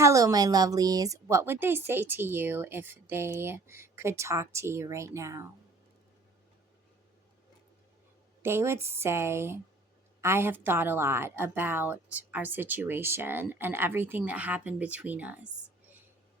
Hello, my lovelies. What would they say to you if they could talk to you right now? They would say, I have thought a lot about our situation and everything that happened between us.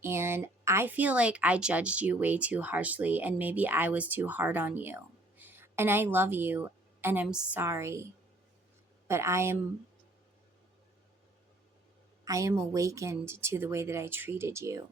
And I feel like I judged you way too harshly, and maybe I was too hard on you. And I love you, and I'm sorry, but I am awakened to the way that I treated you.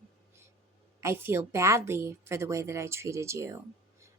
I feel badly for the way that I treated you.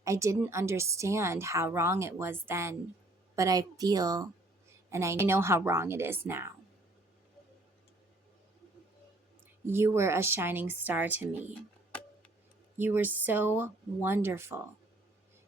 I didn't understand how wrong it was then, but I feel and I know how wrong it is now. You were a shining star to me. You were so wonderful.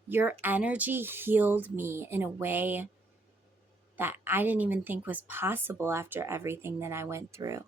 Your energy healed me in a way that I didn't even think was possible after everything that I went through.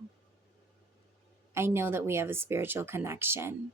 I know that we have a spiritual connection.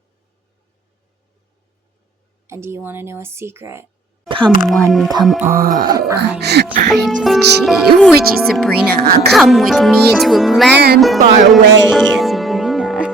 And do you want to know a secret? Come one, come all. I'm witchy Sabrina. Come with me to a land far away.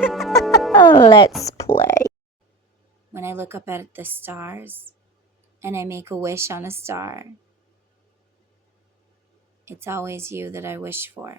Sabrina, let's play. When I look up at the stars and I make a wish on a star, it's always you that I wish for.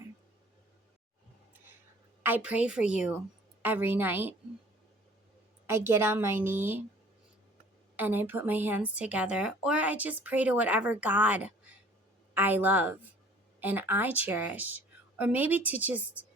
I pray for you every night. I get on my knee and I put my hands together, or I just pray to whatever God I love and I cherish, or maybe to just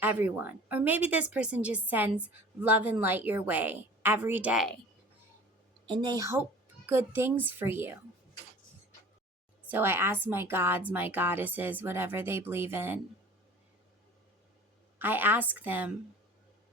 everyone, or maybe this person just sends love and light your way every day and they hope good things for you. So I ask my gods, my goddesses, whatever they believe in, I ask them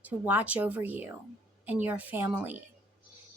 to watch over you and your family,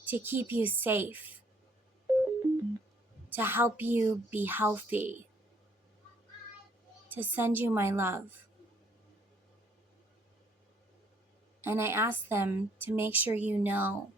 to keep you safe, to help you be healthy, to send you my love. And I ask them to make sure you know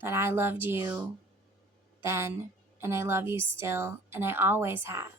that I loved you then, and I love you still, and I always have,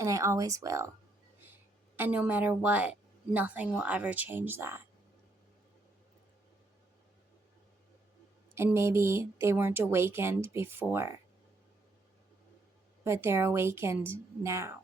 and I always will. And no matter what, nothing will ever change that. And maybe they weren't awakened before, but they're awakened now.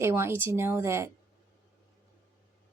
They want you to know that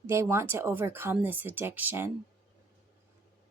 they want to overcome this addiction.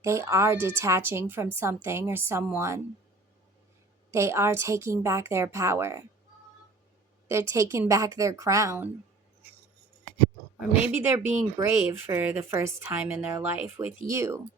They are detaching from something or someone. They are taking back their power. They're taking back their crown. Or maybe they're being brave for the first time in their life with you.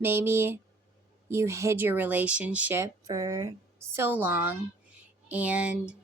Maybe you hid your relationship for so long and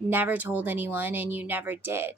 never told anyone, and you never did.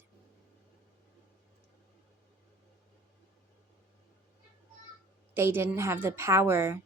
They didn't have the power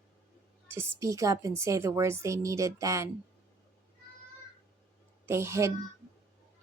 to speak up and say the words they needed then. They hid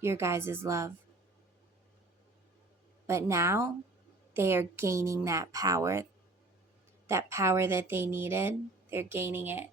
your guys' love. But now they are gaining that power that they needed. They're gaining it.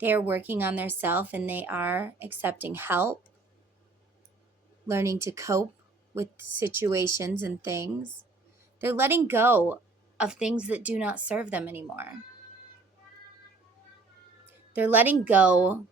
They are working on their self, and they are accepting help, learning to cope with situations and things. They're letting go of things that do not serve them anymore. They're letting go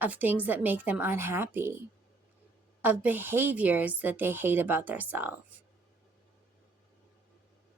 of things that make them unhappy, of behaviors that they hate about themselves,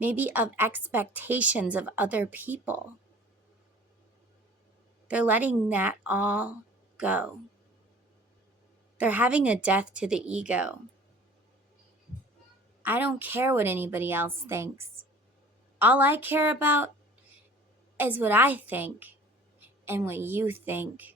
maybe of expectations of other people. They're letting that all go. They're having a death to the ego. I don't care what anybody else thinks. All I care about is what I think and what you think.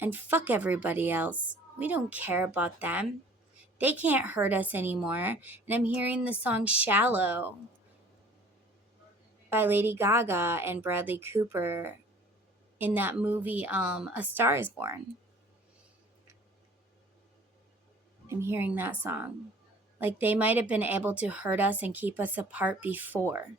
And fuck everybody else. We don't care about them. They can't hurt us anymore. And I'm hearing the song Shallow by Lady Gaga and Bradley Cooper in that movie A Star is Born. I'm hearing that song. Like they might have been able to hurt us and keep us apart before.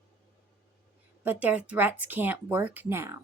but their threats can't work now.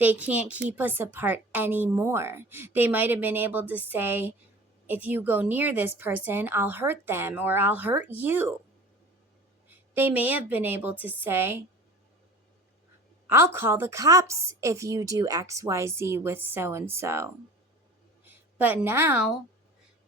They can't keep us apart anymore. They might have been able to say, if you go near this person, I'll hurt them or I'll hurt you. They may have been able to say, I'll call the cops if you do XYZ with so and so. But now,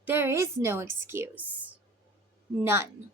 there is no excuse. None.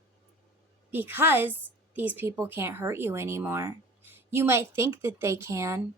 Because these people can't hurt you anymore. You might think that they can.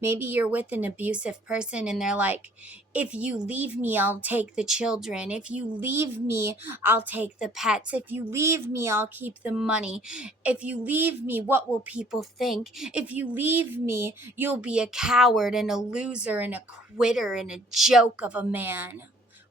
Maybe you're with an abusive person and they're like, if you leave me, I'll take the children. If you leave me, I'll take the pets. If you leave me, I'll keep the money. If you leave me, what will people think? If you leave me, you'll be a coward and a loser and a quitter and a joke of a man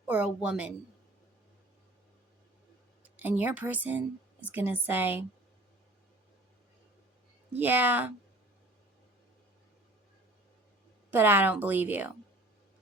or a woman. And your person is going to say, yeah, but I don't believe you.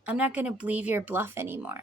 I'm not going to believe your bluff anymore.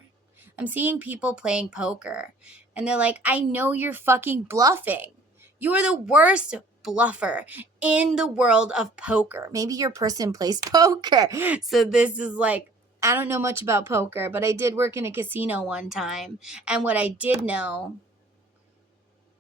I'm seeing people playing poker and they're like, I know you're fucking bluffing. You are the worst bluffer in the world of poker. Maybe your person plays poker. So this is like, I don't know much about poker, but I did work in a casino one time. And what I did know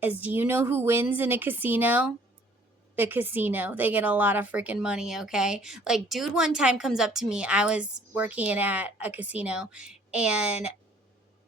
is, do you know who wins in a casino? The casino. They get a lot of freaking money, okay? Like, dude one time comes up to me. I was working at a casino and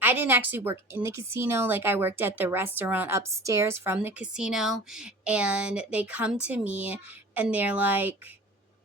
I didn't actually work in the casino. Like, I worked at the restaurant upstairs from the casino. And they come to me and they're like,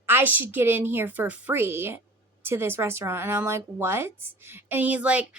I should get in here for free to this restaurant. And I'm like, what? And he's like,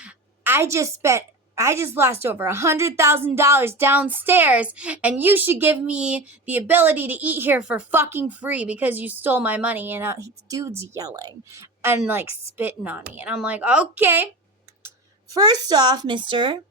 I just lost over $100,000 downstairs, and you should give me the ability to eat here for fucking free because you stole my money. And dude's yelling and like spitting on me. And I'm like, okay, first off, mister,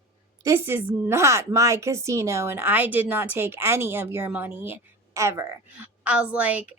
this is not my casino, and I did not take any of your money ever. I was like,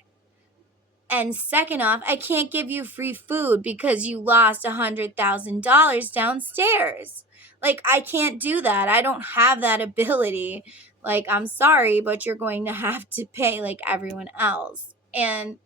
and second off, I can't give you free food because you lost $100,000 downstairs. Like, I can't do that. I don't have that ability. Like, I'm sorry, but you're going to have to pay like everyone else. And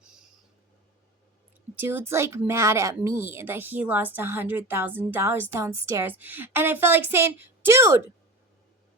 dude's like mad at me that he lost $100,000 downstairs. And I felt like saying, dude,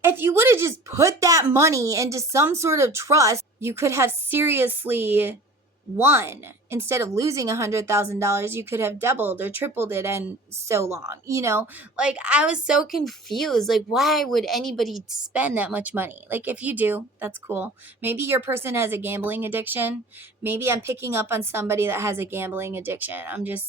if you would have just put that money into some sort of trust, you could have seriously won. Instead of losing $100,000, you could have doubled or tripled it in so long. You know, like, I was so confused. Like, why would anybody spend that much money? Like, if you do, that's cool. Maybe your person has a gambling addiction. Maybe I'm picking up on somebody that has a gambling addiction. I'm just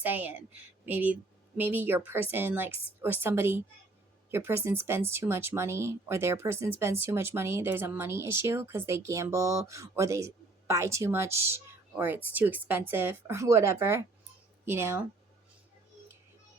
saying, maybe your person, like, or somebody, your person spends too much money, or their person spends too much money. There's a money issue because they gamble or they buy too much or it's too expensive or whatever, you know.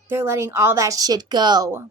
They're letting all that shit go.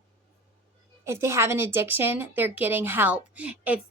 If they have an addiction, they're getting help. If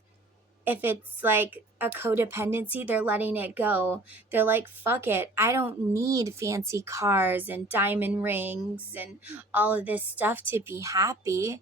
it's like a codependency, they're letting it go. They're like, fuck it. I don't need fancy cars and diamond rings and all of this stuff to be happy.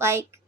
Like,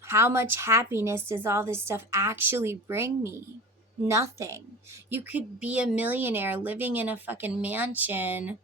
how much happiness does all this stuff actually bring me? Nothing. You could be a millionaire living in a fucking mansion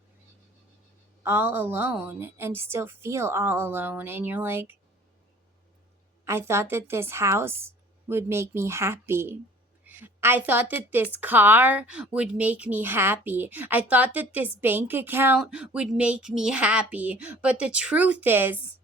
all alone and still feel all alone. And you're like, I thought that this house would make me happy. I thought that this car would make me happy. I thought that this bank account would make me happy. But the truth is,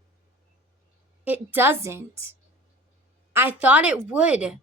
it doesn't. I thought it would,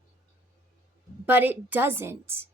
but it doesn't.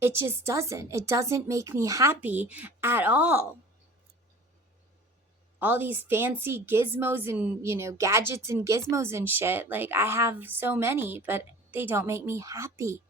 It just doesn't. It doesn't make me happy at all. All these fancy gizmos and, you know, gadgets and gizmos and shit. Like, I have so many, but they don't make me happy.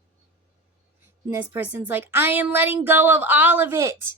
And this person's like, I am letting go of all of it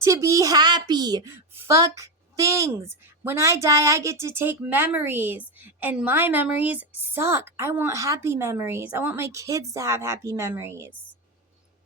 to be happy. Fuck things. When I die, I get to take memories, and my memories suck. I want happy memories. I want my kids to have happy memories.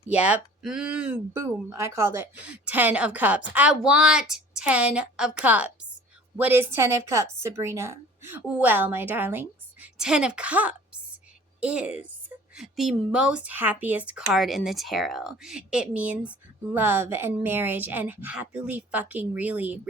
Yep. Boom. I called it. 10 of Cups. I want 10 of Cups. What is 10 of Cups, Sabrina? Well, my darlings, 10 of Cups is the most happiest card in the tarot. It means love and marriage and happily fucking really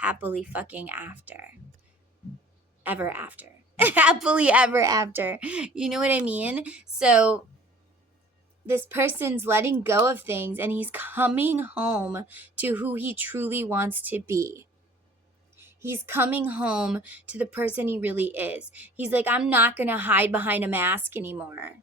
happily fucking ever after. Happily ever after. You know what I mean? So this person's letting go of things and he's coming home to who he truly wants to be. He's coming home to the person he really is. He's like, I'm not going to hide behind a mask anymore.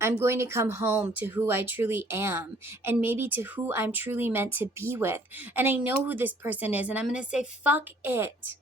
I'm going to come home to who I truly am and maybe to who I'm truly meant to be with. And I know who this person is, and I'm going to say, fuck it.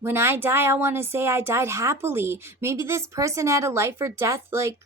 When I die, I want to say I died happily. Maybe this person had a life or death like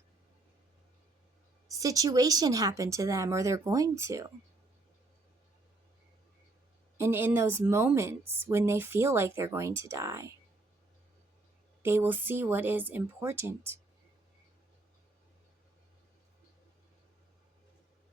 situation happen to them, or they're going to. And in those moments when they feel like they're going to die, they will see what is important.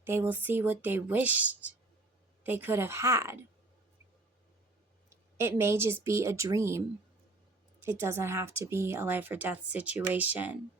They will see what they wished they could have had. It may just be a dream. It doesn't have to be a life or death situation.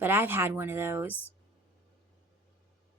But I've had one of those.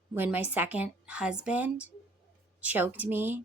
When my second husband choked me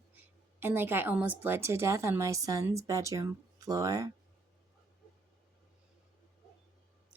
and like I almost bled to death on my son's bedroom floor,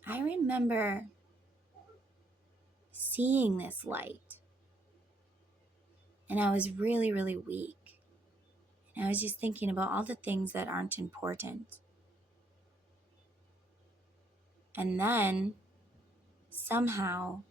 I remember seeing this light. And I was really weak. And I was just thinking about all the things that aren't important. And then somehow,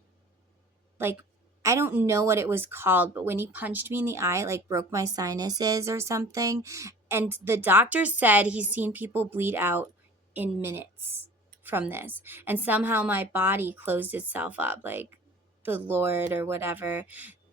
like, I don't know what it was called, but when he punched me in the eye, like broke my sinuses or something. And the doctor said he's seen people bleed out in minutes from this. And somehow my body closed itself up, like the Lord or whatever,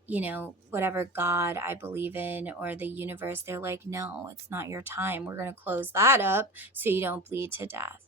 you know, whatever God I believe in or the universe. They're like, no, it's not your time. We're going to close that up so you don't bleed to death.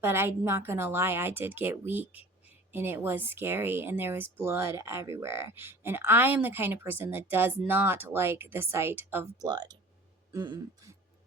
But I'm not going to lie, I did get weak. And it was scary, and there was blood everywhere. And I am the kind of person that does not like the sight of blood.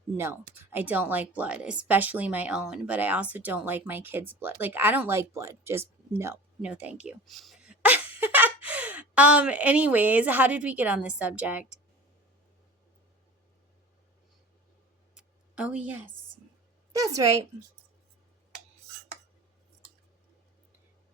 No, I don't like blood, especially my own. But I also don't like my kids' blood. Like, I don't like blood. Just no, thank you. Anyways, how did we get on this subject? Oh, yes. That's right.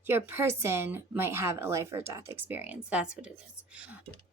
Your person might have a life or death experience. That's what it is.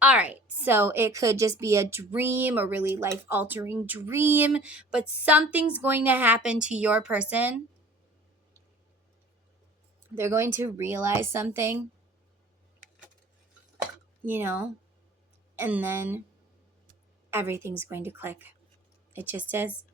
All right. So it could just be a dream, a really life-altering dream, but something's going to happen to your person. They're going to realize something, you know, and then everything's going to click. It just is.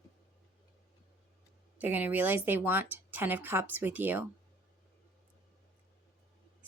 They're going to realize they want 10 of Cups with you.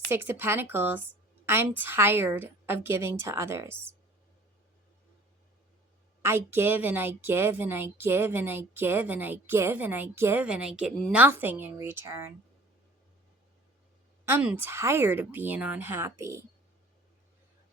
6 of Pentacles. I'm tired of giving to others. I give and I give and I give and I give and I give and I give and I get nothing in return. I'm tired of being unhappy.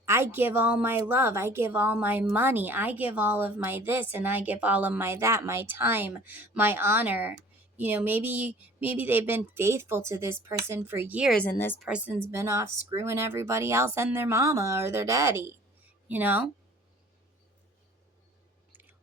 I give all my love. I give all my money. I give all of my this and I give all of my that, my time, my honor. You know, maybe they've been faithful to this person for years and this person's been off screwing everybody else and their mama or their daddy, you know?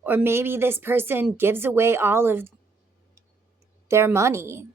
Or maybe this person gives away all of their money.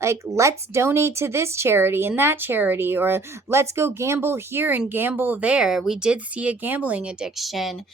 Like, let's donate to this charity and that charity, or let's go gamble here and gamble there. We did see a gambling addiction,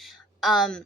or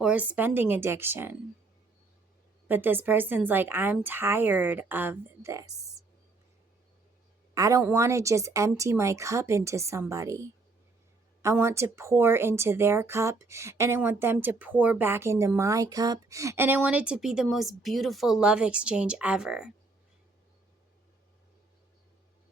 a spending addiction. But this person's like, I'm tired of this. I don't want to just empty my cup into somebody. I want to pour into their cup, and I want them to pour back into my cup, and I want it to be the most beautiful love exchange ever.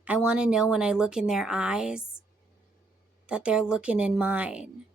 I want to know when I look in their eyes that they're looking in mine,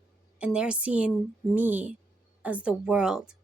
and they're seeing me as the world,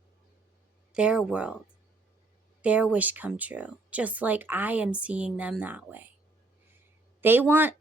their wish come true, just like I am seeing them that way. They want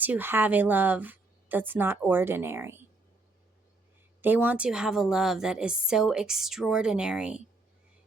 to have a love that's not ordinary. They want to have a love that is so extraordinary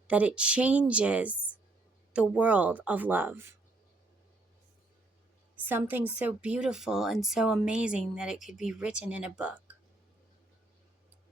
that it changes the world of love. Something so beautiful and so amazing that it could be written in a book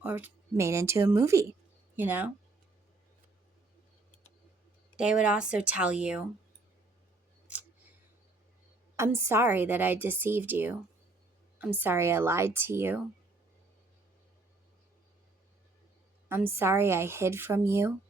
or made into a movie, you know? They would also tell you, I'm sorry that I deceived you. I'm sorry I lied to you. I'm sorry I hid from you.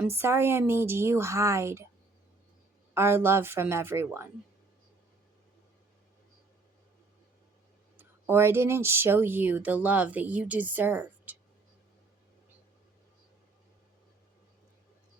I'm sorry I made you hide our love from everyone. Or I didn't show you the love that you deserved.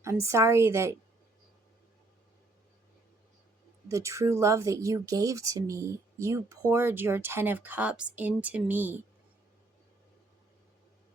I'm sorry that the true love that you gave to me, you poured your 10 of cups into me.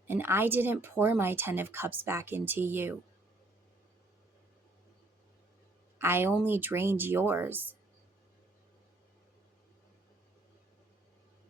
And I didn't pour my 10 of cups back into you. I only drained yours.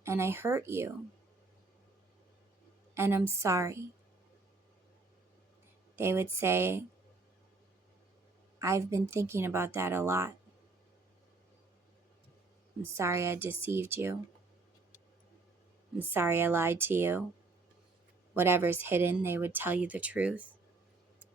And I hurt you. And I'm sorry. They would say, I've been thinking about that a lot. I'm sorry I deceived you. I'm sorry I lied to you. Whatever's hidden, they would tell you the truth.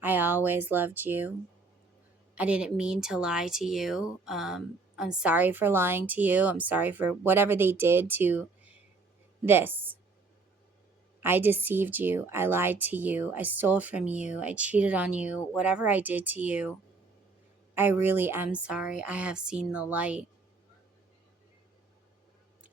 I always loved you. I didn't mean to lie to you. I'm sorry for lying to you. I'm sorry for whatever they did to this. I deceived you. I lied to you. I stole from you. I cheated on you. Whatever I did to you, I really am sorry. I have seen the light.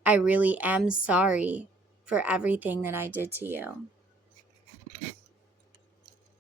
I really am sorry for everything that I did to you.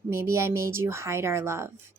Maybe I made you hide our love.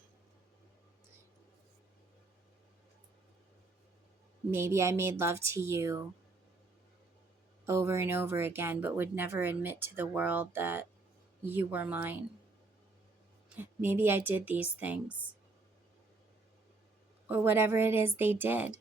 Maybe I made love to you over and over again, but would never admit to the world that you were mine. Maybe I did these things. Or whatever it is they did.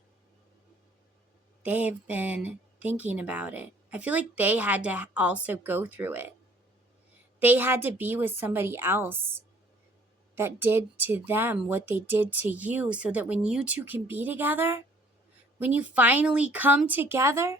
They've been thinking about it. I feel like they had to also go through it. They had to be with somebody else that did to them what they did to you, so that when you two can be together, when you finally come together,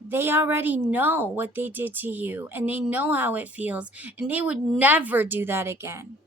they already know what they did to you and they know how it feels, and they would never do that again.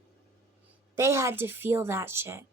They had to feel that shit.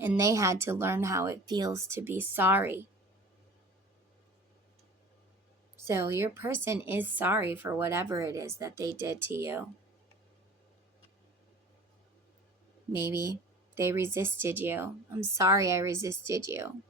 And they had to learn how it feels to be sorry. So your person is sorry for whatever it is that they did to you. Maybe they resisted you. I'm sorry I resisted you.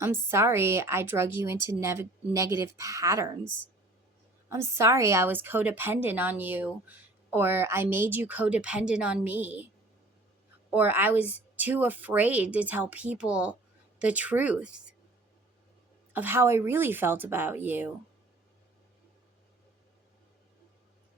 I'm sorry I drug you into negative patterns. I'm sorry I was codependent on you, or I made you codependent on me, or I was too afraid to tell people the truth of how I really felt about you.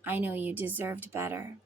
I know you deserved better.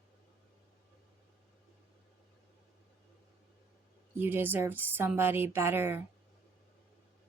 You deserved somebody better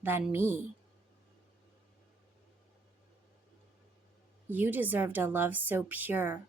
than me. You deserved a love so pure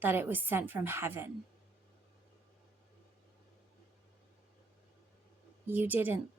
that it was sent from heaven. You didn't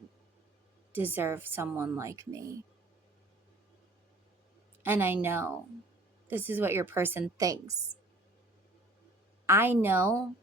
deserve someone like me. And I know this is what your person thinks. I know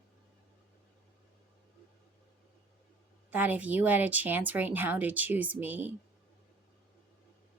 that if you had a chance right now to choose me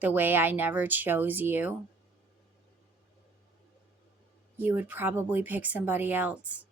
the way I never chose you, you would probably pick somebody else.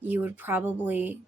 You would probably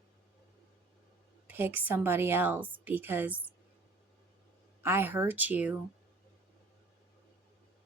pick somebody else because I hurt you.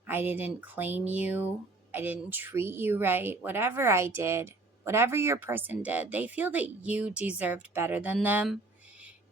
I didn't claim you. I didn't treat you right. Whatever I did, whatever your person did, they feel that you deserved better than them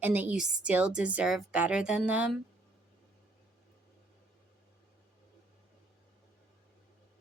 and that you still deserve better than them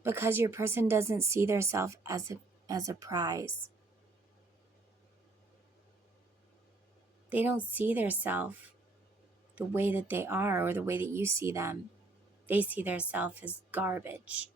because your person doesn't see themselves as a prize. They don't see their self the way that they are or the way that you see them. They see their self as garbage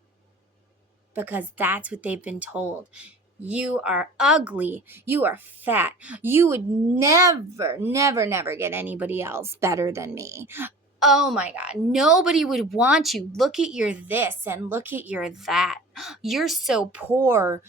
because that's what they've been told. You are ugly. You are fat. You would never, never, never get anybody else better than me. Oh my God, nobody would want you. Look at your this and look at your that. You're so poor.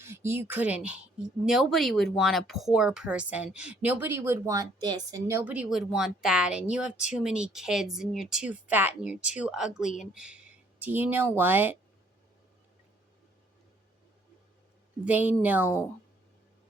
Nobody would want a poor person. Nobody would want this and nobody would want that. And you have too many kids and you're too fat and you're too ugly. And do you know what? They know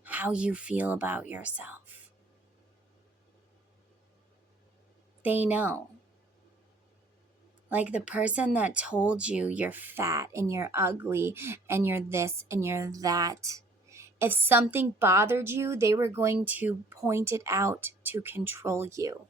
how you feel about yourself. They know. Like the person that told you you're fat and you're ugly and you're this and you're that. If something bothered you, they were going to point it out to control you.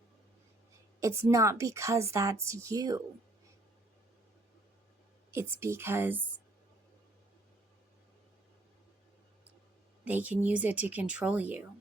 It's not because that's you. It's because they can use it to control you.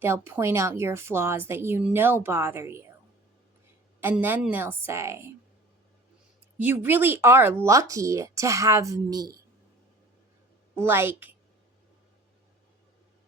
They'll point out your flaws that you know bother you. And then they'll say, you really are lucky to have me. Like,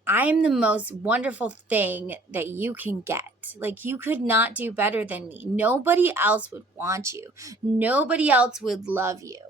I'm the most wonderful thing that you can get. Like, you could not do better than me. Nobody else would want you. Nobody else would love you.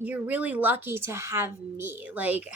You're really lucky to have me. Like,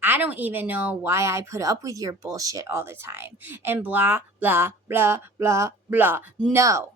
I don't even know why I put up with your bullshit all the time. And blah, blah, blah, blah, blah. No.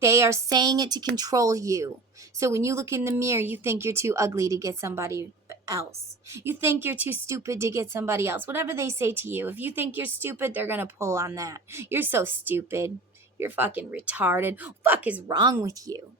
They are saying it to control you. So when you look in the mirror, you think you're too ugly to get somebody else. You think you're too stupid to get somebody else. Whatever they say to you, if you think you're stupid, they're going to pull on that. You're so stupid. You're fucking retarded. What the fuck is wrong with you?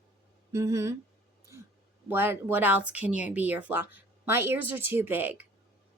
What else can be your flaw? My ears are too big.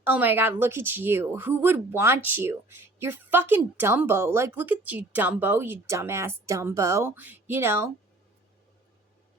Oh my God, look at you. Who would want you? You're fucking Dumbo. Like, look at you, Dumbo, you dumbass Dumbo. You know,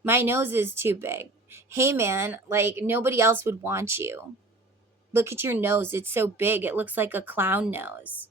my nose is too big. Hey, man, like, nobody else would want you. Look at your nose. It's so big. It looks like a clown nose.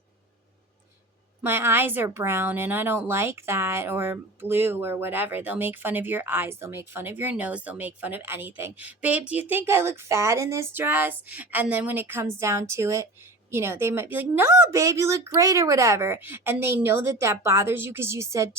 My eyes are brown and I don't like that, or blue or whatever. They'll make fun of your eyes. They'll make fun of your nose. They'll make fun of anything. Babe, do you think I look fat in this dress? And then when it comes down to it, you know, they might be like, no, babe, you look great or whatever. And they know that bothers you because you said,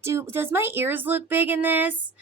does my ears look big in this?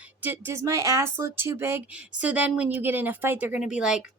Does my ass look too big? So then when you get in a fight, they're going to be like,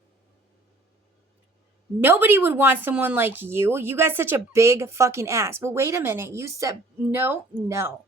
nobody would want someone like you. You got such a big fucking ass. Well, wait a minute. You said, no,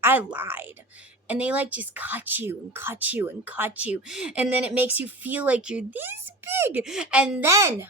I lied. And they like just cut you and cut you and cut you. And then it makes you feel like you're this big. And then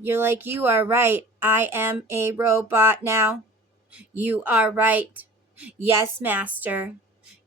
you're like, you are right. I am a robot now. You are right. Yes, master.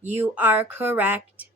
You are correct.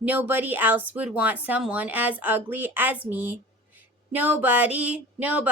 Nobody else would want someone as ugly as me. Nobody would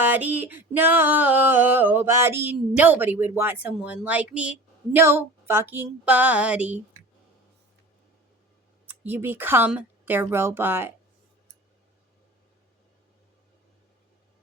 want someone like me. No fucking body. You become their robot.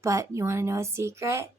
But you want to know a secret?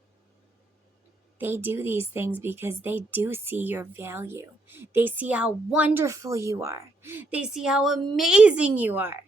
They do these things because they do see your value. They see how wonderful you are. They see how amazing you are.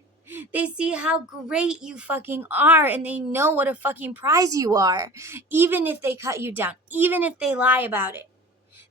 They see how great you fucking are, and they know what a fucking prize you are, even if they cut you down, even if they lie about it.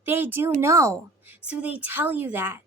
They do know. So they tell you that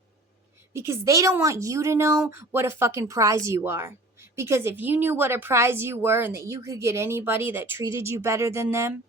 because they don't want you to know what a fucking prize you are. Because if you knew what a prize you were and that you could get anybody that treated you better than them,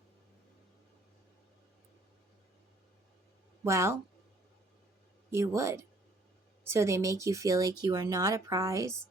well, you would. So they make you feel like you are not a prize.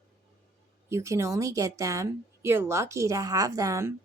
You can only get them. You're lucky to have them.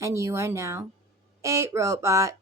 And you are now a robot.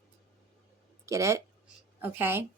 Get it? Okay.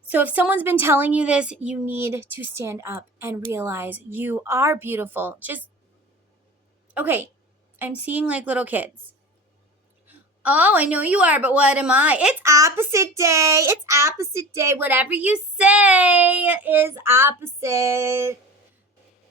So if someone's been telling you this, you need to stand up and realize you are beautiful. Okay, I'm seeing like little kids. Oh, I know you are, but what am I? It's opposite day. It's opposite day. Whatever you say is opposite.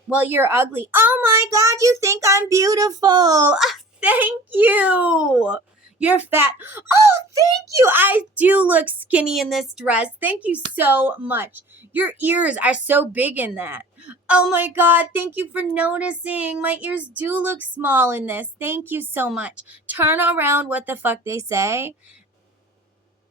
Well, you're ugly. Oh my God, you think I'm beautiful. Thank you. You're fat. Oh, thank you. I do look skinny in this dress. Thank you so much. Your ears are so big in that. Oh my God. Thank you for noticing. My ears do look small in this. Thank you so much. Turn around what the fuck they say.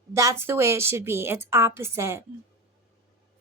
That's the way it should be. It's opposite.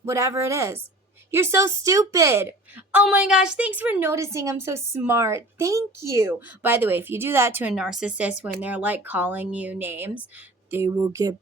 Whatever it is. You're so stupid. Oh my gosh, thanks for noticing. I'm so smart. Thank you. By the way, if you do that to a narcissist when they're like calling you names, they will get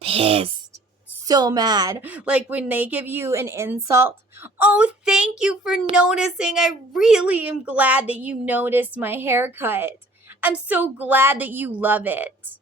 pissed. So mad. Like when they give you an insult. Oh, thank you for noticing. I really am glad that you noticed my haircut. I'm so glad that you love it.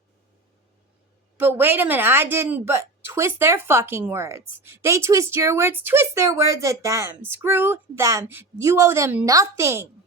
But wait a minute, I didn't, but twist their fucking words. They twist your words, twist their words at them. Screw them. You owe them nothing.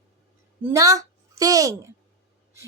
Nothing.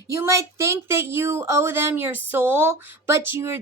You might think that you owe them your soul, but you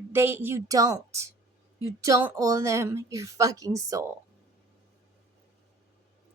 don't. You don't owe them your fucking soul.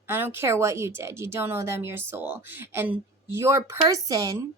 I don't care what you did. You don't owe them your soul. And your person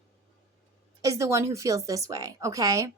is the one who feels this way, okay?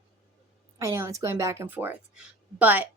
I know it's going back and forth, but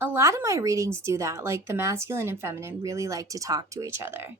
a lot of my readings do that. Like the masculine and feminine really like to talk to each other.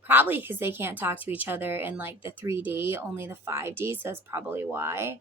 Probably because they can't talk to each other in like the 3D, only the 5D. So that's probably why.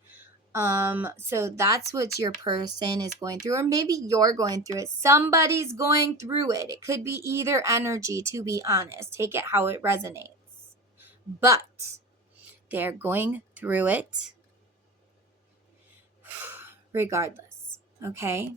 So that's what your person is going through, or maybe you're going through it. Somebody's going through it. It could be either energy, to be honest. Take it how it resonates. But they're going through it regardless. Okay?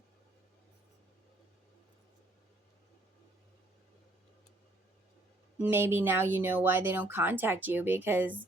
Maybe now you know why they don't contact you, because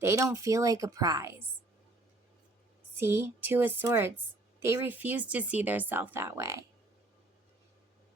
they don't feel like a prize. See, Two of Swords. They refuse to see themselves that way.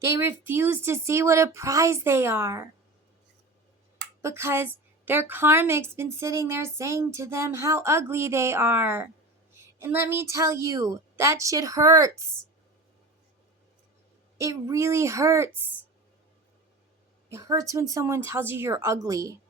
They refuse to see what a prize they are. Because their karmic's been sitting there saying to them how ugly they are. And let me tell you, that shit hurts. It really hurts. It hurts when someone tells you you're ugly,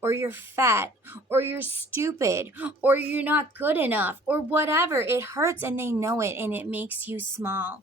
or you're fat, or you're stupid, or you're not good enough, or whatever. It hurts and they know it, and it makes you small.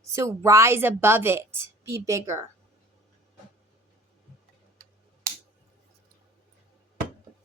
So rise above it. Be bigger.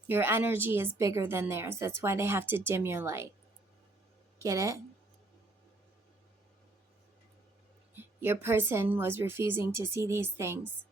Your energy is bigger than theirs. That's why they have to dim your light. Get it? Your person was refusing to see these things.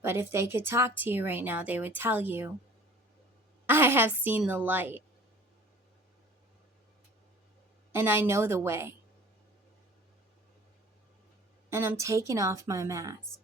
But if they could talk to you right now, they would tell you, I have seen the light. And I know the way. And I'm taking off my mask.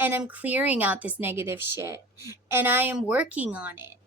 And I'm clearing out this negative shit. And I am working on it.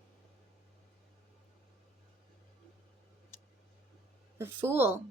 The Fool.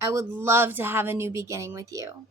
I would love to have a new beginning with you.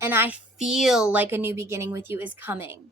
And I feel like a new beginning with you is coming.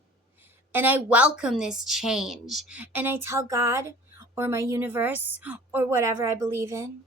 And I welcome this change. And I tell God or my universe or whatever I believe in,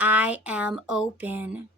I am open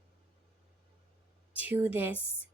to this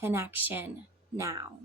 connection now.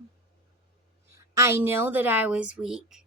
I know that I was weak.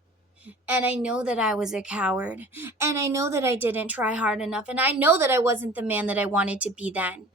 And I know that I was a coward. And I know that I didn't try hard enough. And I know that I wasn't the man that I wanted to be then.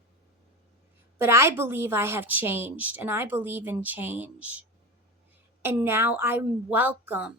But I believe I have changed. And I believe in change. And now I welcome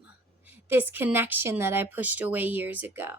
this connection that I pushed away years ago,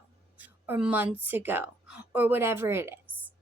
or months ago, or whatever it is.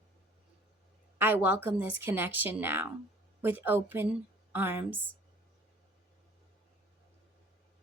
I welcome this connection now with open arms.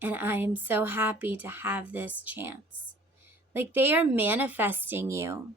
And I am so happy to have this chance. Like, they are manifesting you.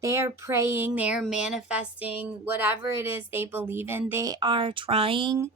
They are praying, they are manifesting whatever it is they believe in. They are trying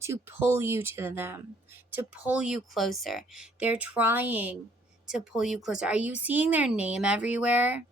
to pull you to them, to pull you closer. They're trying to pull you closer. Are you seeing their name everywhere?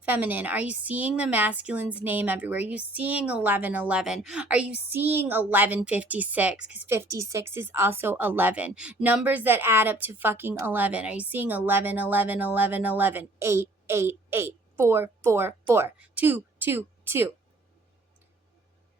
Feminine, are you seeing the masculine's name everywhere? Are you seeing 1111? Are you seeing 1156? Because 56 is also 11. Numbers that add up to fucking 11. Are you seeing 11, 11, 11, 11, 8, 8, 8, 4, 4, 4, 2, 2, 2?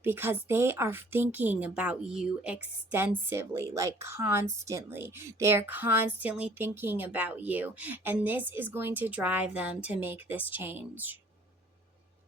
because they are thinking about you extensively, like constantly. They're constantly thinking about you. And this is going to drive them to make this change.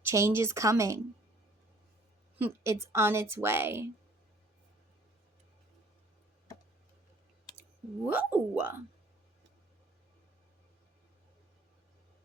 Change is coming. It's on its way. Whoa.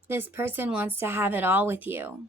This person wants to have it all with you.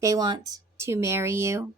They want to marry you.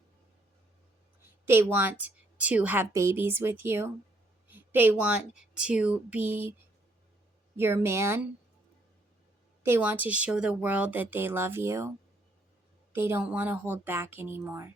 They want to have babies with you. They want to be your man. They want to show the world that they love you. They don't want to hold back anymore.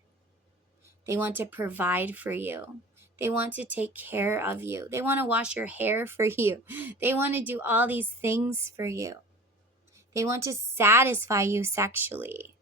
They want to provide for you. They want to take care of you. They want to wash your hair for you. They want to do all these things for you. They want to satisfy you sexually.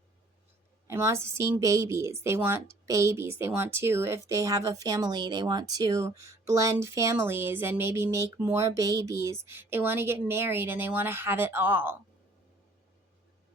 I'm also seeing babies. They want babies. They want to, if they have a family, they want to blend families and maybe make more babies. They want to get married and they want to have it all.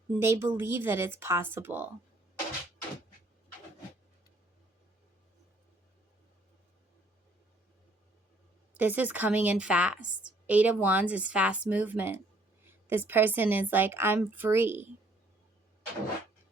And they believe that it's possible. This is coming in fast. 8 of Wands is fast movement. This person is like, I'm free.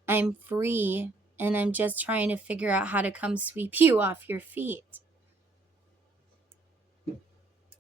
I'm free, and I'm just trying to figure out how to come sweep you off your feet.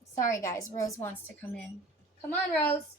Sorry, guys. Rose wants to come in. Come on, Rose.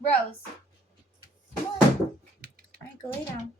Rose. Come on. All right, go lay down.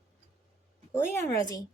Go lay down, Rosie.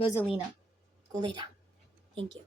Rosalina. Go lay down. Thank you.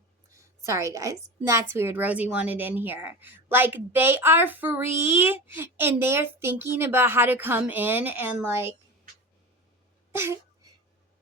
Sorry, guys. That's weird. Rosie wanted in here. Like, they are free, and they are thinking about how to come in and, like,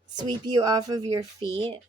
sweep you off of your feet.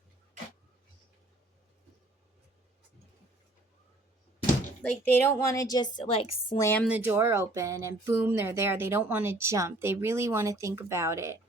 Like, they don't want to just, like, slam the door open and boom, they're there. They don't want to jump. They really want to think about it.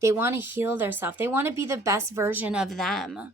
They want to heal themselves. They want to be the best version of them.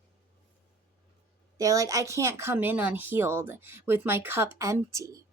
They're like, I can't come in unhealed with my cup empty.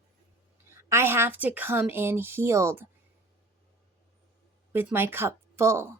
I have to come in healed with my cup full,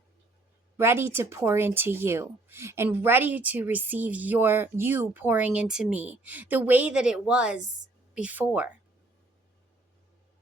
ready to pour into you and ready to receive you pouring into me the way that it was before,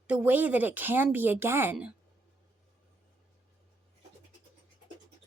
the way that it can be again.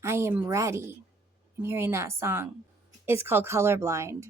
I am ready. I'm hearing that song. It's called Colorblind.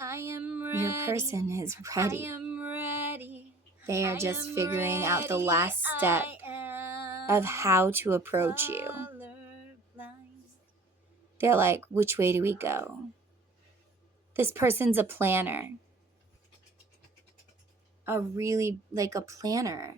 I am ready. Your person is ready. I am ready. They are just figuring out the last step of how to approach you. They're like, which way do we go? This person's a planner. Like a planner.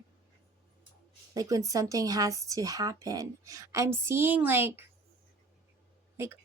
Like when something has to happen. I'm seeing like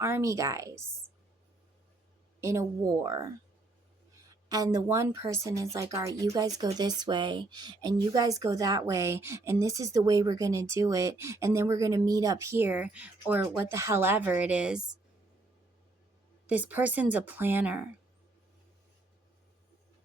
army guys in a war. And the one person is like, all right, you guys go this way and you guys go that way. And this is the way we're going to do it. And then we're going to meet up here or what the hell ever it is. This person's a planner.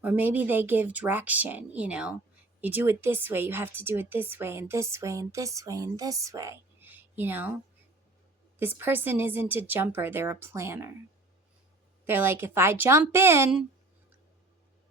Or maybe they give direction, you know. You do it this way. You have to do it this way and this way and this way and this way, you know. This person isn't a jumper. They're a planner. They're like, if I jump in,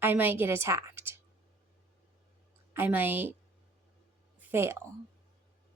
I might get attacked. I might fail.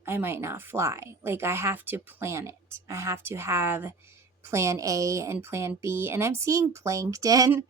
I might not fly. Like, I have to plan it. I have to have plan A and plan B. And I'm seeing Plankton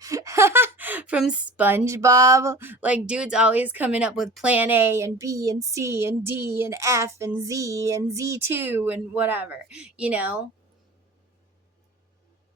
from SpongeBob. Like, dude's always coming up with plan A and B and C and D and F and Z and Z2 and whatever, you know?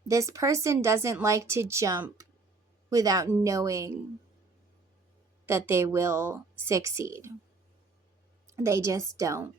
This person doesn't like to jump without knowing that they will succeed. They just don't.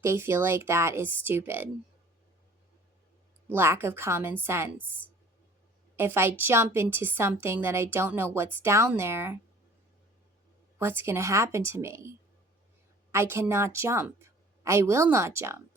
They feel like that is stupid. Lack of common sense. If I jump into something that I don't know what's down there, what's going to happen to me? I cannot jump. I will not jump.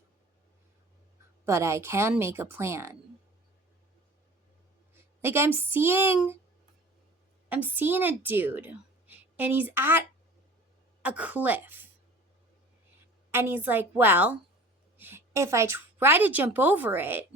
But I can make a plan. Like I'm seeing a dude. and he's at a cliff. And he's like, well, if I try to jump over it,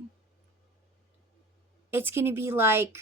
it's going to be like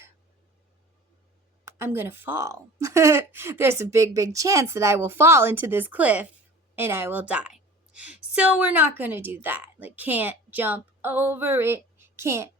I'm going to fall. There's a big, big chance that I will fall into this cliff and I will die. So we're not going to do that. Like, can't jump over it. Can't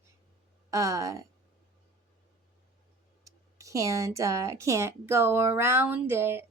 go around it.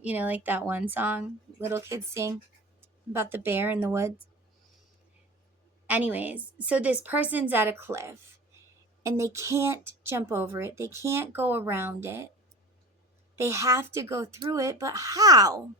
You know, like that one song little kids sing about the bear in the woods. Anyways, so this person's at a cliff and they can't jump over it. They can't go around it. They have to go through it, but how?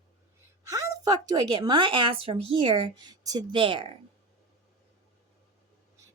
How the fuck do I get my ass from here to there?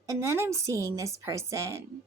And then I'm seeing this person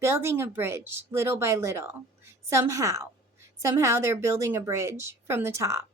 building a bridge little by little. Somehow they're building a bridge from the top.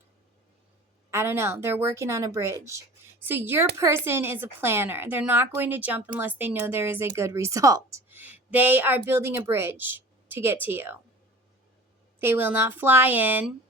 I don't know. They're working on a bridge. So your person is a planner. They're not going to jump unless they know there is a good result. They are building a bridge to get to you. They will not fly in.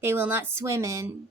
They will not swim in.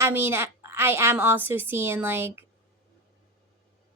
I mean, I am also seeing like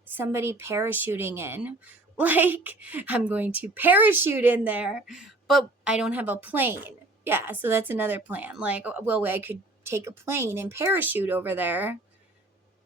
somebody parachuting in. Like, I'm going to parachute in there, but I don't have a plane. Yeah, so that's another plan. Like, well, I could take a plane and parachute over there,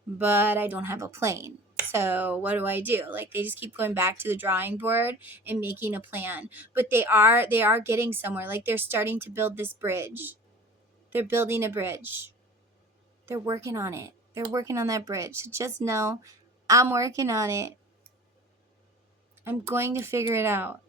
but I don't have a plane. So what do I do? Like, they just keep going back to the drawing board and making a plan. But they are getting somewhere. Like, they're starting to build this bridge. They're building a bridge. They're working on it. They're working on that bridge. So just know I'm working on it. I'm going to figure it out.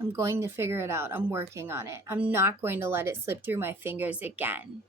I'm going to figure it out. I'm working on it. I'm not going to let it slip through my fingers again.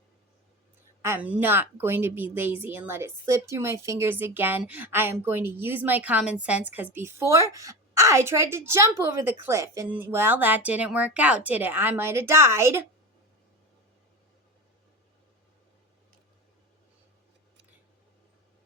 I'm not going to be lazy and let it slip through my fingers again. I am going to use my common sense because before I tried to jump over the cliff and, well, that didn't work out, did it? I might have died.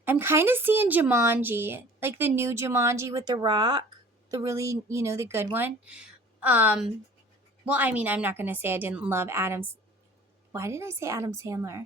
I'm kind of seeing Jumanji, like the new Jumanji with The Rock, the really, the good one. Well, I mean, I'm not going to say I didn't love Adam's. Why did I say Adam Sandler?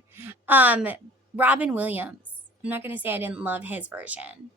Robin Williams. I'm not going to say I didn't love his version.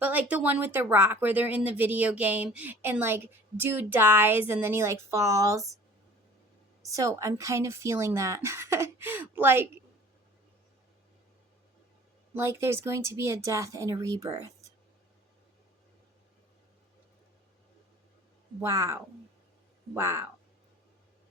But like the one with The Rock where they're in the video game and like dude dies and then he like falls. So I'm kind of feeling that. like there's going to be a death and a rebirth. Wow.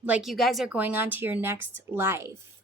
Like you guys are going on to your next life.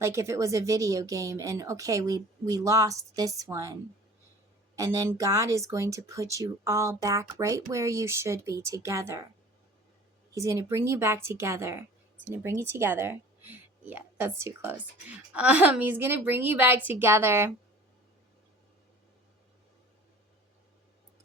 Like if it was a video game and okay, we lost this one. And then God is going to put you all back right where you should be together. He's going to bring you back together. He's going to bring you together. Yeah, that's too close. He's going to bring you back together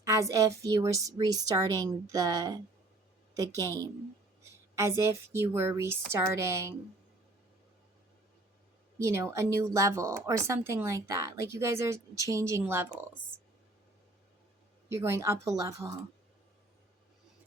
as if you were restarting the game. As if you were restarting, a new level or something like that. Like you guys are changing levels. You're going up a level.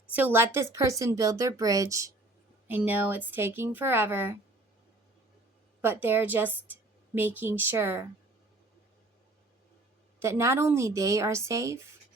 So let this person build their bridge. I know it's taking forever, but they're just making sure that not only they are safe,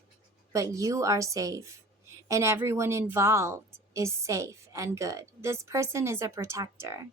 but you are safe and everyone involved is safe and good. This person is a protector.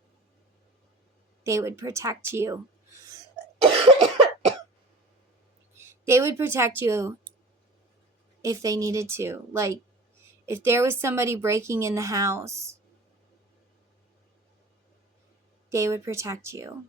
They would protect you. They would protect you if they needed to. Like, if there was somebody breaking in the house, they would protect you.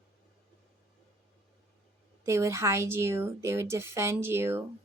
They would hide you. They would defend you.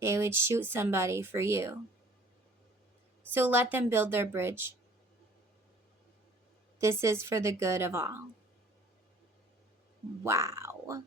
They would shoot somebody for you. So let them build their bridge. This is for the good of all. Wow.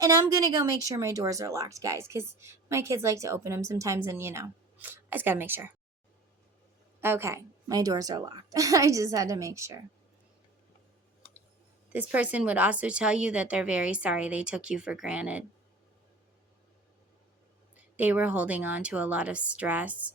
And I'm going to go make sure my doors are locked, guys, because my kids like to open them sometimes, and, I just got to make sure. Okay, my doors are locked. I just had to make sure. This person would also tell you that they're very sorry they took you for granted. They were holding on to a lot of stress.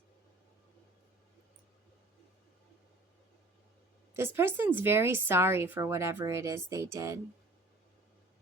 This person's very sorry for whatever it is they did.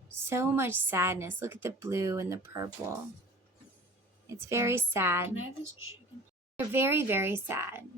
So much sadness. Look at the blue and the purple. It's very sad. Can I have this chicken? They're very, very sad.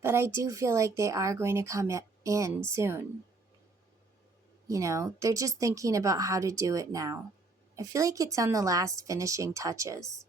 But I do feel like they are going to come in soon. You know, they're just thinking about how to do it now. I feel like it's on the last finishing touches.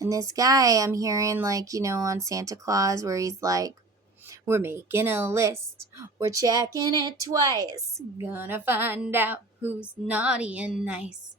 And this guy, I'm hearing like, you know, on Santa Claus where he's like, we're making a list. We're checking it twice. Gonna find out who's naughty and nice.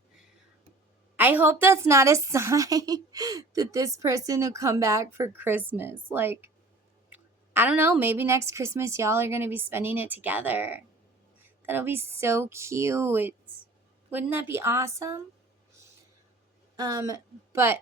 I hope that's not a sign that this person will come back for Christmas. Like, I don't know, maybe next Christmas y'all are going to be spending it together. That'll be so cute. Wouldn't that be awesome? But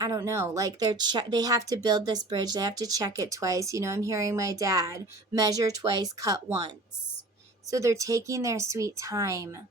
I don't know. Like they have to build this bridge. They have to check it twice. You know, I'm hearing my dad measure twice, cut once. So they're taking their sweet time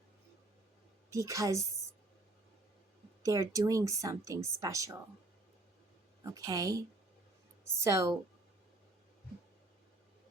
because they're doing something special. Okay? So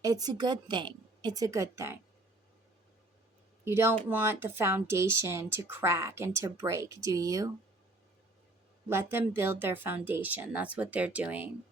it's a good thing. It's a good thing. You don't want the foundation to crack and to break, do you? Let them build their foundation. That's what they're doing.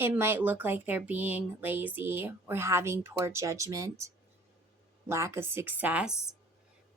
It might look like they're being lazy or having poor judgment, lack of success,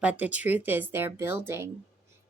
but the truth is they're building.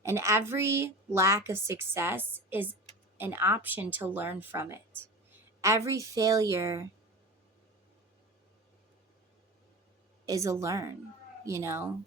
And every lack of success is an option to learn from it. Every failure is a learn, you know?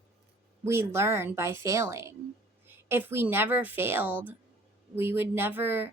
We learn by failing. If we never failed, we would never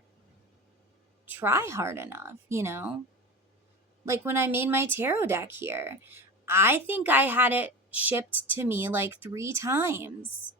try hard enough, you know? Like when I made my tarot deck here, I think I had it shipped to me like 3 times.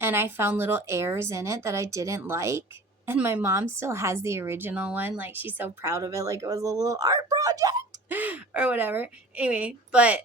And I found little errors in it that I didn't like. And my mom still has the original one. Like she's so proud of it. Like it was a little art project or whatever. Anyway, but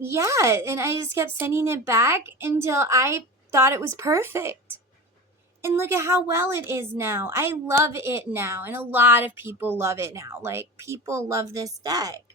yeah. And I just kept sending it back until I thought it was perfect. And look at how well it is now. I love it now. And a lot of people love it now. Like, people love this deck.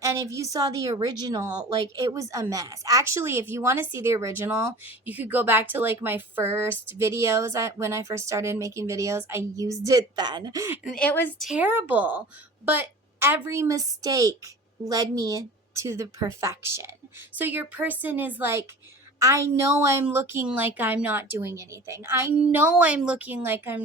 And if you saw the original, like, it was a mess. Actually, if you want to see the original, you could go back to, like, my first videos. When I first started making videos, I used it then. And it was terrible. But every mistake led me to the perfection. So your person is like, I know I'm looking like I'm not doing anything. I know I'm looking like I'm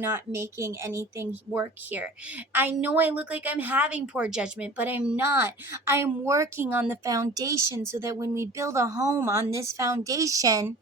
not making anything work here. I know I look like I'm having poor judgment, but I'm not. I am working on the foundation so that when we build a home on this foundation,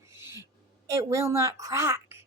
it will not crack.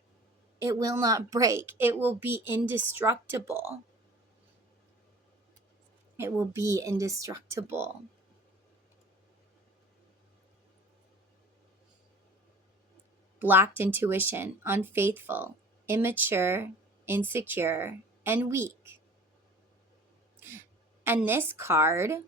It will not break. It will be indestructible. It will be indestructible. Blocked intuition, unfaithful, immature, insecure, and weak. And this card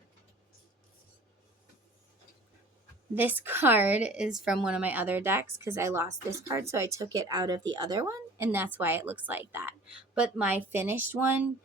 is from one of my other decks because I lost this card, so I took it out of the other one, and that's why it looks like that. But my finished one,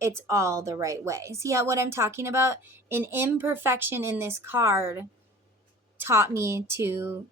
it's all the right way. See what I'm talking about? An imperfection in this card taught me to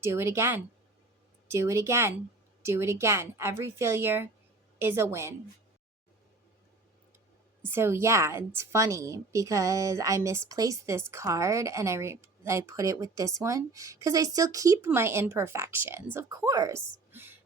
do it again. Do it again. Do it again. Every failure is a win. So yeah, it's funny because I misplaced this card and I put it with this one because I still keep my imperfections, of course.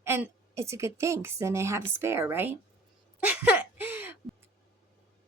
And it's a good thing because then I have a spare, right?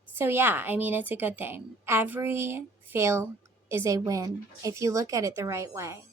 So yeah, I mean, it's a good thing. Every fail is a win if you look at it the right way.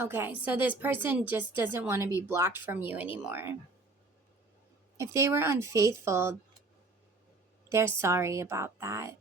Okay, so this person just doesn't want to be blocked from you anymore. If they were unfaithful, they're sorry about that.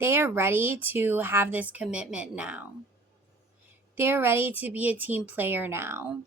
They are ready to have this commitment now. They're ready to be a team player now.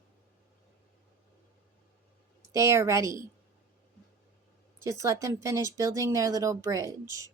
They are ready. Just let them finish building their little bridge.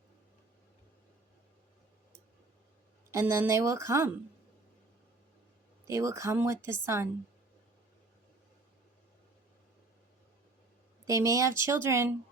And then they will come. They will come with the sun. They may have children,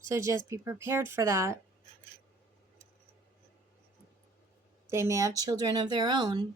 so just be prepared for that. They may have children of their own.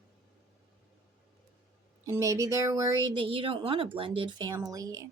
And maybe they're worried that you don't want a blended family,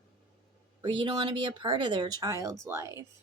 or you don't want to be a part of their child's life.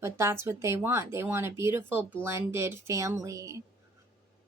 But that's what they want. They want a beautiful blended family,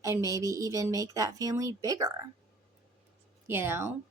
and maybe even make that family bigger, you know?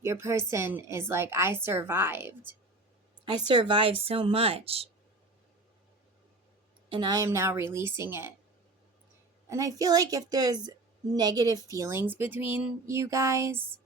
Your person is like, I survived. I survived so much, and I am now releasing it. And I feel like if there's negative feelings between you guys,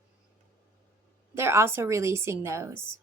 they're also releasing those.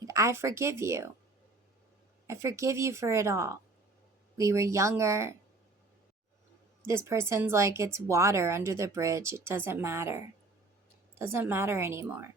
Like, I forgive you. I forgive you for it all. We were younger. This person's like, it's water under the bridge. It doesn't matter. It doesn't matter anymore.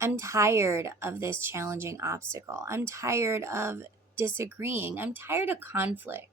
I'm tired of this challenging obstacle. I'm tired of disagreeing. I'm tired of conflict.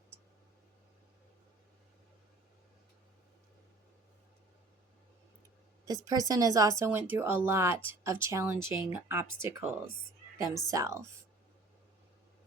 This person has also went through a lot of challenging obstacles themselves.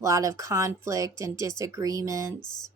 A lot of conflict and disagreements,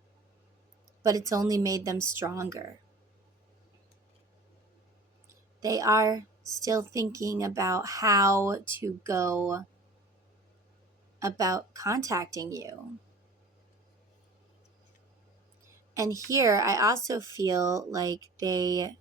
but it's only made them stronger. They are still thinking about how to go about contacting you. And here, I also feel like they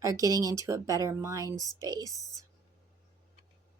are getting into a better mind space,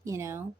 you know?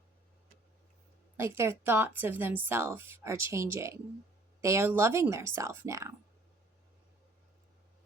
Like their thoughts of themselves are changing. They are loving themselves now.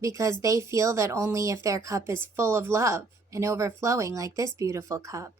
Because they feel that only if their cup is full of love and overflowing like this beautiful cup,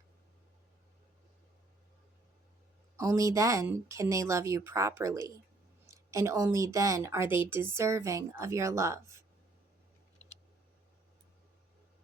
only then can they love you properly. And only then are they deserving of your love.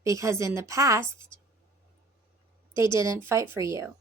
Because in the past, they didn't fight for you.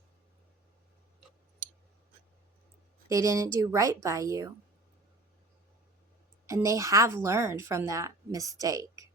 They didn't do right by you. And they have learned from that mistake.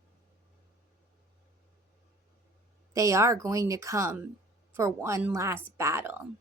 They are going to come for one last battle.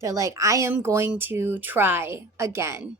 They're like, I am going to try again.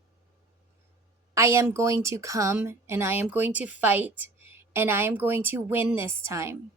I am going to come and I am going to fight and I am going to win this time.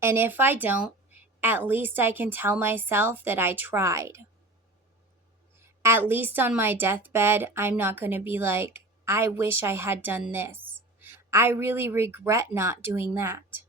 And if I don't, at least I can tell myself that I tried. At least on my deathbed, I'm not going to be like, I wish I had done this. I really regret not doing that.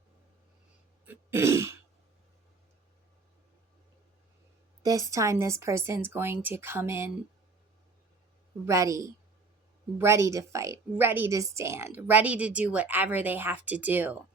This time, this person's going to come in ready to fight, ready to stand, ready to do whatever they have to do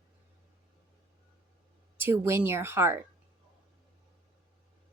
to win your heart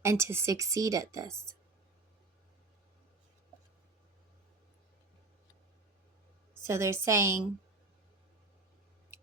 and to succeed at this. So they're saying,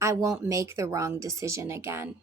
I won't make the wrong decision again.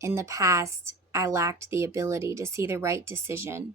In the past, I lacked the ability to see the right decision,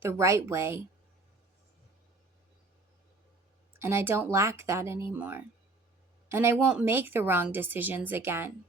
the right way. And I don't lack that anymore. And I won't make the wrong decisions again.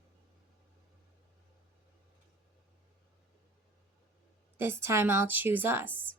This time I'll choose us.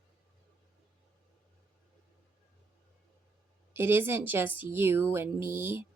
It isn't just you and me.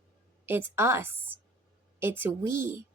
It's us. It's we.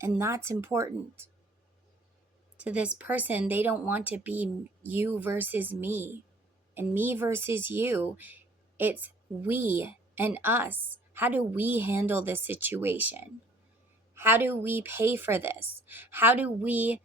And that's important. To this person, they don't want to be you versus me and me versus you. It's we and us. How do we handle this situation? How do we pay for this? How do we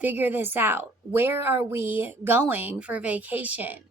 figure this out? Where are we going for vacation?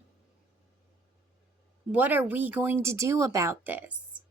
What are we going to do about this?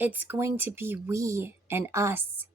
It's going to be we and us.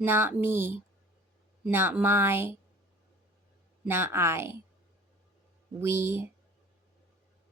Not me, not my, not I. we,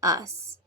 us.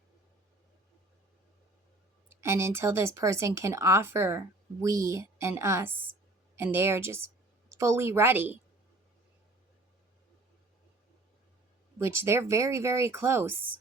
And until this person can offer we and us, and they are just fully ready, which they're very, very close.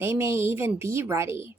They may even be ready.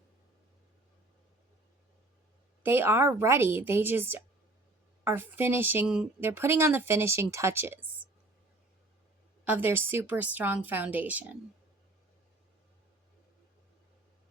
They are ready. They just are finishing, they're putting on the finishing touches of their super strong foundation.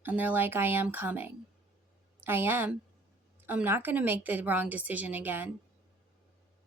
And they're like, I am coming. I am. I'm not going to make the wrong decision again.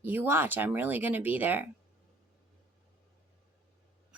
You watch, I'm really going to be there.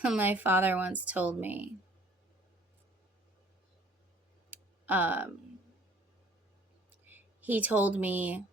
My father once told me, he told me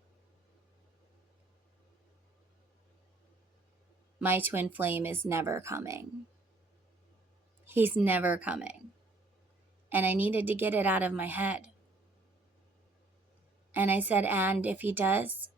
my twin flame is never coming. He's never coming. And I needed to get it out of my head. And I said, and if he does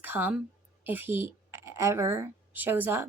come, if he ever shows up,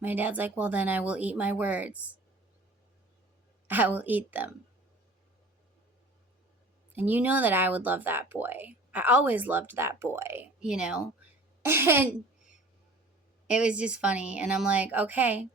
my dad's like, well, then I will eat my words. I will eat them. And you know that I would love that boy. I always loved that boy, you know? And it was just funny. And I'm like, okay,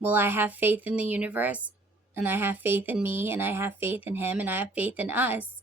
well, I have faith in the universe, and I have faith in me, and I have faith in him, and I have faith in us.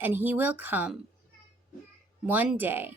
And he will come one day.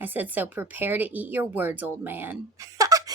I said, so prepare to eat your words, old man.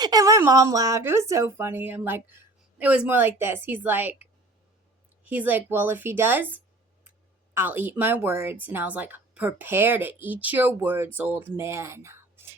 And my mom laughed. It was so funny. I'm like, it was more like this. He's like, well, if he does, I'll eat my words. And I was like, prepare to eat your words, old man,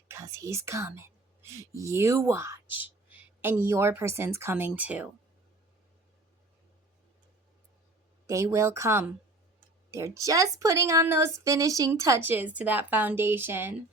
because he's coming. You watch. And your person's coming too. They will come. They're just putting on those finishing touches to that foundation.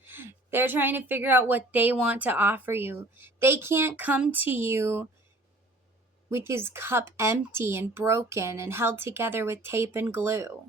They're trying to figure out what they want to offer you. They can't come to you with his cup empty and broken and held together with tape and glue.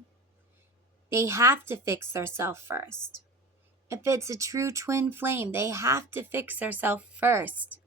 They have to fix themselves first. If it's a true twin flame, they have to fix themselves first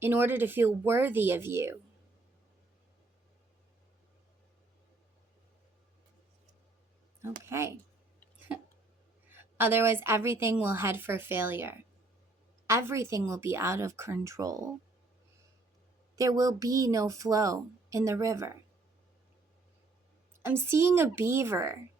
in order to feel worthy of you. Okay. Otherwise, everything will head for failure. Everything will be out of control. There will be no flow in the river. I'm seeing a beaver.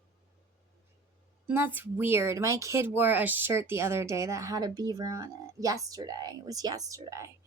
And that's weird. My kid wore a shirt the other day that had a beaver on it. Yesterday. It was yesterday.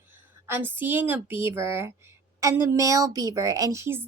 I'm seeing a beaver, and the male beaver, and he's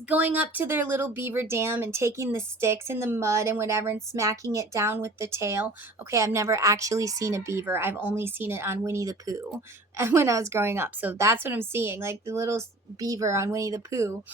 going up to their little beaver dam and taking the sticks and the mud and whatever and smacking it down with the tail. Okay, I've never actually seen a beaver. I've only seen it on Winnie the Pooh when I was growing up. So that's what I'm seeing, like the little beaver on Winnie the Pooh,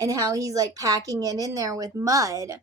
and how he's like packing it in there with mud.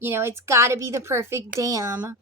You know, it's got to be the perfect dam.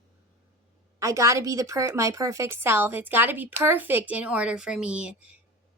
I got to be my perfect self. It's got to be perfect in order for me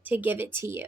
to give it to you.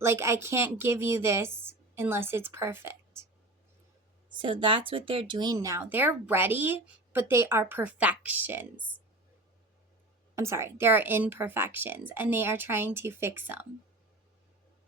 Like, I can't give you this unless it's perfect. So that's what they're doing now. They're ready, but they are perfections. I'm sorry, there are imperfections, and they are trying to fix them.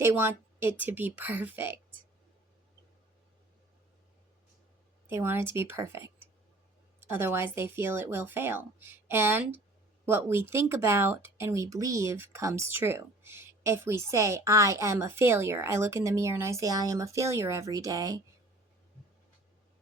They want it to be perfect. They want it to be perfect. Otherwise, they feel it will fail. And what we think about and we believe comes true. If we say, I am a failure, I look in the mirror and I say, I am a failure every day,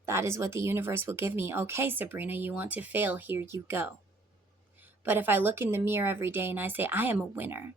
that is what the universe will give me. Okay, Sabrina, you want to fail, here you go. But if I look in the mirror every day and I say, I am a winner.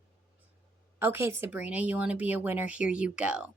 Okay, Sabrina, you want to be a winner, here you go.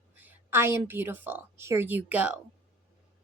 I am beautiful, here you go.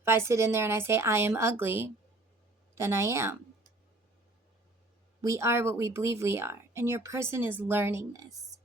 If I sit in there and I say, I am ugly, then I am. We are what we believe we are, and your person is learning this.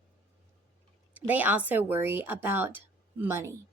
They also worry about money.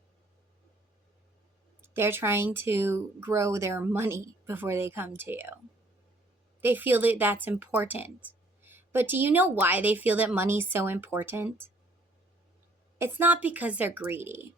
They're trying to grow their money before they come to you. They feel that that's important. But do you know why they feel that money is so important? It's not because they're greedy.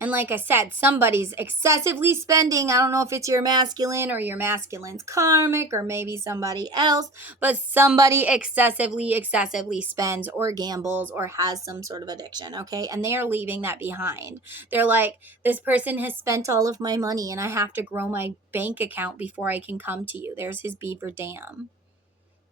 And like I said, somebody's excessively spending. I don't know if it's your masculine or your masculine's karmic or maybe somebody else, but somebody excessively spends or gambles or has some sort of addiction, okay? And they are leaving that behind. They're like, this person has spent all of my money and I have to grow my bank account before I can come to you. There's his beaver dam.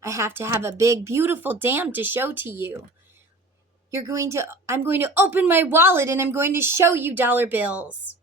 I have to have a big, beautiful dam to show to you. I'm going to open my wallet and I'm going to show you dollar bills.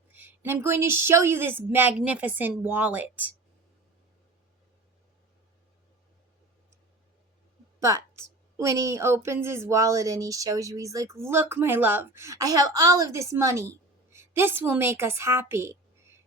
And I'm going to show you this magnificent wallet. But when he opens his wallet and he shows you, he's like, look, my love, I have all of this money. This will make us happy.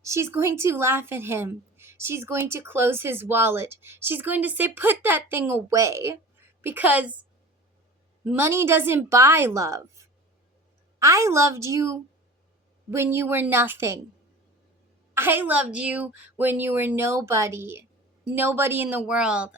She's going to laugh at him. She's going to close his wallet. She's going to say, put that thing away, because money doesn't buy love. I loved you when you were nothing. I loved you when you were nobody in the world.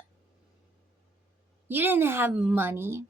You didn't have money.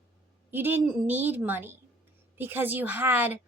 You didn't need money because you had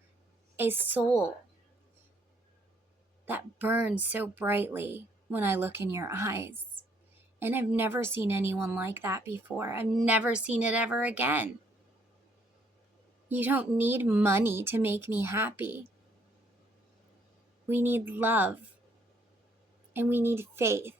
a soul that burns so brightly when I look in your eyes. And I've never seen anyone like that before. I've never seen it ever again. You don't need money to make me happy. We need love. And we need faith.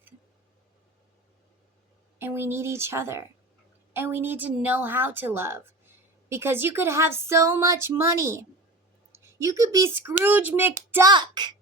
And we need each other. And we need to know how to love. Because you could have so much money. You could be Scrooge McDuck,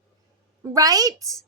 right?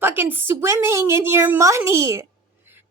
Fucking swimming in your money.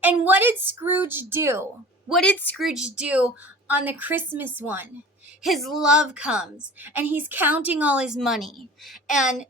And what did Scrooge do? What did Scrooge do on the Christmas one? His love comes and he's counting all his money. And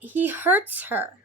he hurts her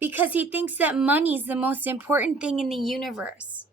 because he thinks that money's the most important thing in the universe.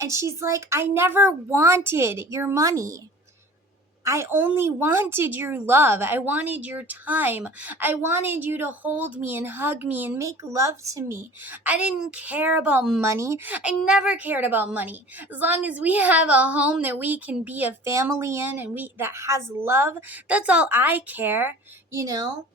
And she's like, I never wanted your money. I only wanted your love. I wanted your time. I wanted you to hold me and hug me and make love to me. I didn't care about money. I never cared about money. As long as we have a home that we can be a family in and that has love, that's all I care, you know?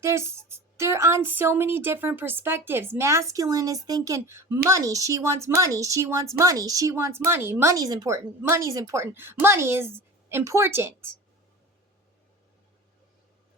They're on so many different perspectives. Masculine is thinking money. She wants money. She wants money. She wants money. Money's important. Money's important. Money is important.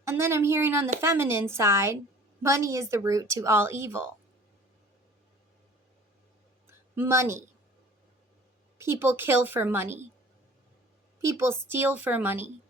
And then I'm hearing on the feminine side, money is the root to all evil. Money. People kill for money. People steal for money.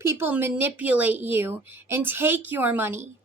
People manipulate you and take your money.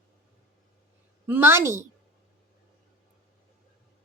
Money.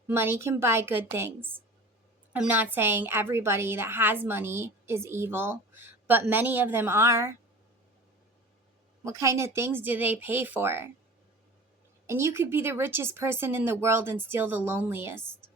Money can buy good things. I'm not saying everybody that has money is evil, but many of them are. What kind of things do they pay for? And you could be the richest person in the world and still the loneliest,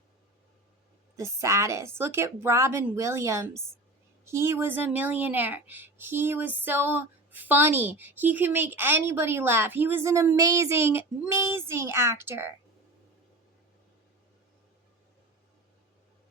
the saddest. Look at Robin Williams. He was a millionaire. He was so funny. He could make anybody laugh. He was an amazing, amazing actor.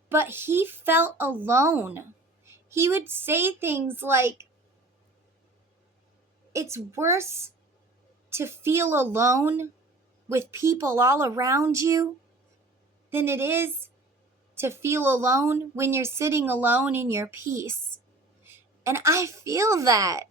But he felt alone. He would say things like, it's worse to feel alone with people all around you than it is to feel alone when you're sitting alone in your peace. And I feel that.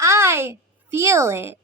I feel it.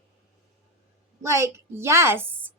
Like, yes,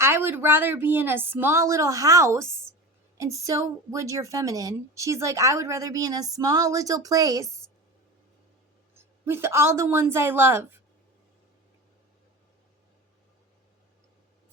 I would rather be in a small little house, and so would your feminine. She's like, I would rather be in a small little place with all the ones I love.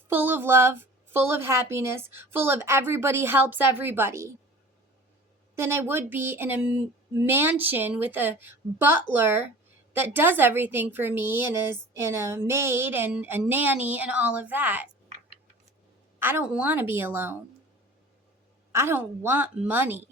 Full of love, full of happiness, full of everybody helps everybody. Than I would be in a mansion with a butler that does everything for me and is in a maid and a nanny and all of that. I don't want to be alone. I don't want money.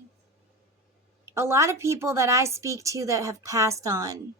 A lot of people that I speak to that have passed on,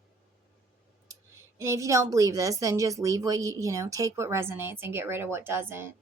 and if you don't believe this, then just leave what take what resonates and get rid of what doesn't.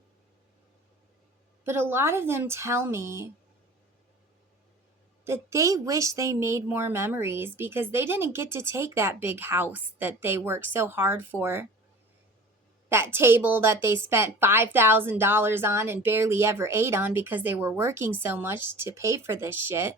But a lot of them tell me that they wish they made more memories because they didn't get to take that big house that they worked so hard for. That table that they spent $5,000 on and barely ever ate on because they were working so much to pay for this shit.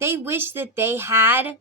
They wish that they had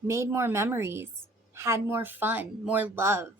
made more memories, had more fun, more love,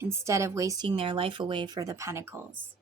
instead of wasting their life away for the Pinnacles.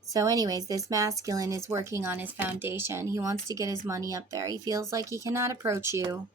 So anyways, this masculine is working on his foundation. He wants to get his money up there. He feels like he cannot approach you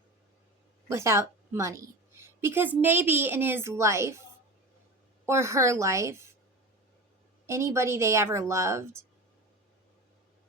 without money. Because maybe in his life or her life, anybody they ever loved,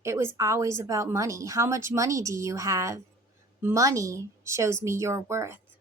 it was always about money. How much money do you have? Money shows me your worth.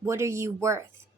What are you worth?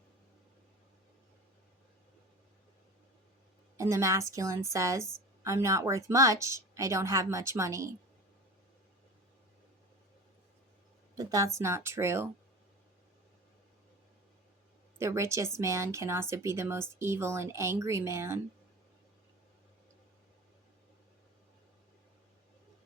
And the masculine says, I'm not worth much. I don't have much money. But that's not true. The richest man can also be the most evil and angry man.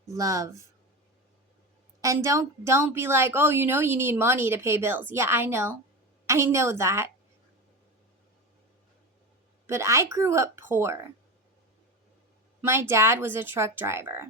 Love. And don't be like, oh, you need money to pay bills. Yeah, I know. I know that. But I grew up poor. My dad was a truck driver.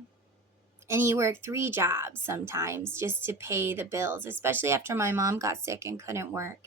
And he worked 3 jobs sometimes just to pay the bills, especially after my mom got sick and couldn't work.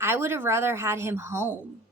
I would have rather had him home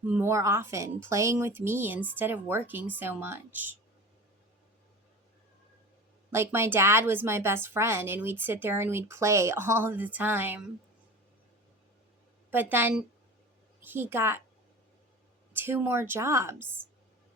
more often, playing with me instead of working so much. Like, my dad was my best friend and we'd sit there and we'd play all the time. But then he got 2 more jobs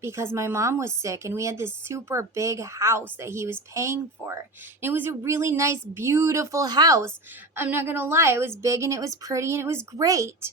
because my mom was sick and we had this super big house that he was paying for. It was a really nice, beautiful house. I'm not going to lie. It was big and it was pretty and it was great.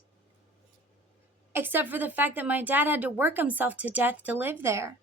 Except for the fact that my dad had to work himself to death to live there.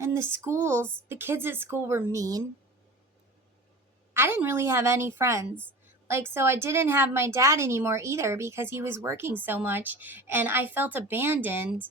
And the kids at school were mean. I didn't really have any friends. So I didn't have my dad anymore either because he was working so much and I felt abandoned.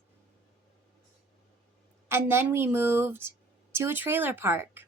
And then we moved to a trailer park.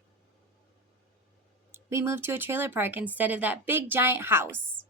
We moved to a trailer park instead of that big giant house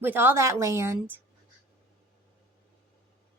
with all that land.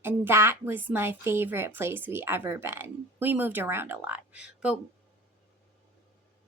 And that was my favorite place we ever been. We moved around a lot, but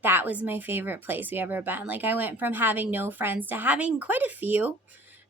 that was my favorite place we ever been. I went from having no friends to having quite a few,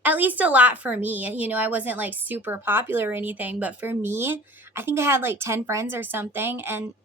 at least a lot for me. I wasn't super popular or anything, but for me, I think I had 10 friends or something. And,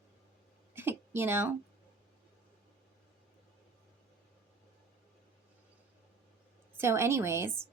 So anyways,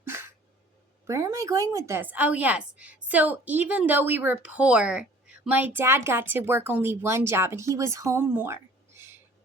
where am I going with this? Oh, yes. So even though we were poor, my dad got to work only 1 job and he was home more.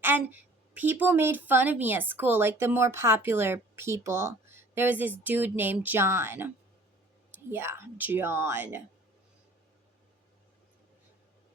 And people made fun of me at school, the more popular people. There was this dude named John. Yeah, John.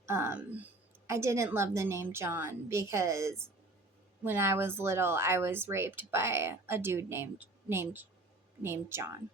I didn't love the name John because when I was little, I was raped by a dude named John.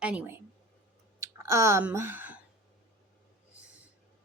Anyway, yeah,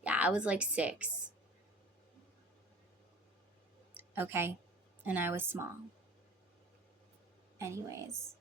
I was 6. Okay, and I was small. Anyways.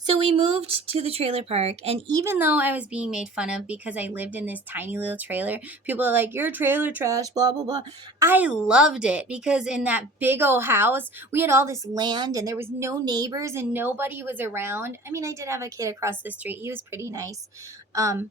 So we moved to the trailer park, and even though I was being made fun of because I lived in this tiny little trailer, people are like, you're trailer trash, blah, blah, blah. I loved it because in that big old house, we had all this land and there was no neighbors and nobody was around. I mean, I did have a kid across the street. He was pretty nice. But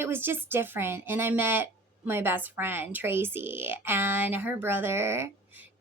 it was just different. And I met my best friend, Tracy, and her brother,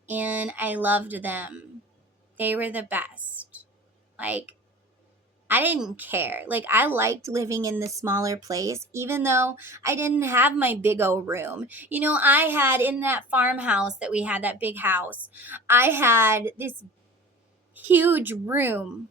and I loved them. They were the best. I didn't care. I liked living in the smaller place, even though I didn't have my big old room. I had in that farmhouse that we had, that big house, I had this huge room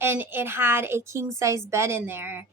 and it had a king size bed in there.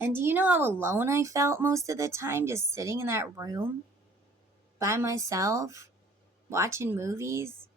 And do you know how alone I felt most of the time just sitting in that room by myself watching movies?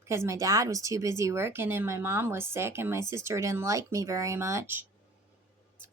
Because my dad was too busy working and my mom was sick and my sister didn't like me very much.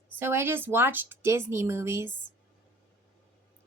So I just watched Disney movies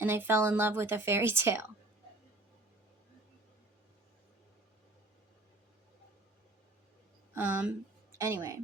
and I fell in love with a fairy tale. Anyway.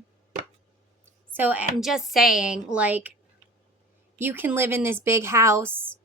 So I'm just saying, like, you can live in this big house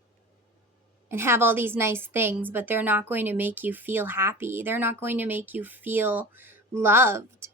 and have all these nice things, but they're not going to make you feel happy. They're not going to make you feel loved.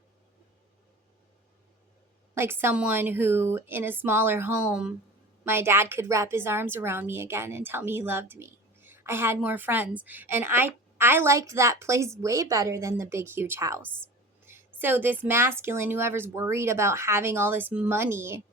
Like someone who, in a smaller home, my dad could wrap his arms around me again and tell me he loved me. I had more friends, and I liked that place way better than the big, huge house. So this masculine, whoever's worried about having all this money,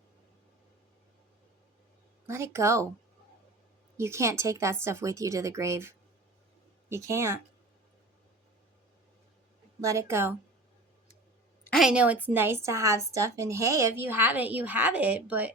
let it go. You can't take that stuff with you to the grave. You can't. Let it go. I know it's nice to have stuff, and hey, if you have it, you have it, but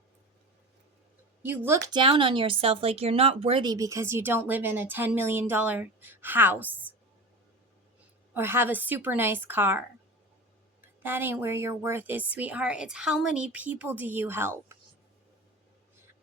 you look down on yourself like you're not worthy because you don't live in a $10 million house or have a super nice car. But that ain't where your worth is, sweetheart. It's how many people do you help?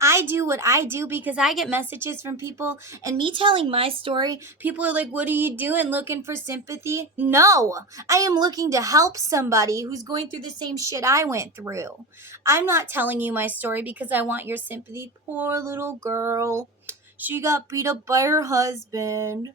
I do what I do because I get messages from people, and me telling my story, people are like, what are you doing, looking for sympathy? No, I am looking to help somebody who's going through the same shit I went through. I'm not telling you my story because I want your sympathy. Poor little girl. She got beat up by her husband.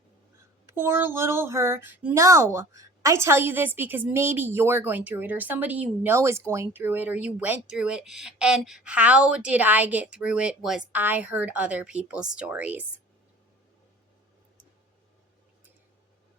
Poor little her. No, I tell you this because maybe you're going through it or somebody you know is going through it or you went through it. And how did I get through it was I heard other people's stories.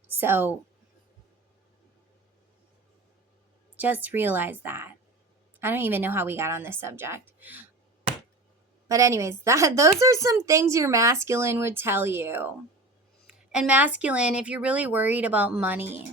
So just realize that. I don't even know how we got on this subject. But anyways, those are some things your masculine would tell you. And masculine, if you're really worried about money,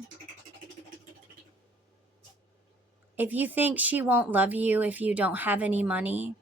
if you think she won't love you if you don't have any money,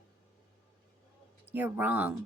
you're wrong.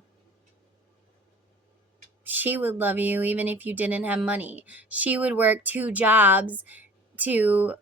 She would love you even if you didn't have money. She would work 2 jobs to,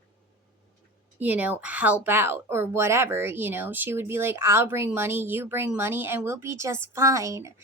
help out or whatever. She would be like, I'll bring money, you bring money, and we'll be just fine.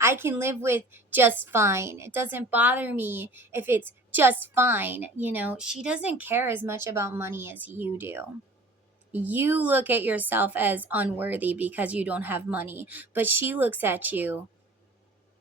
I can live with just fine. It doesn't bother me if it's just fine. She doesn't care as much about money as you do. You look at yourself as unworthy because you don't have money, but she looks at you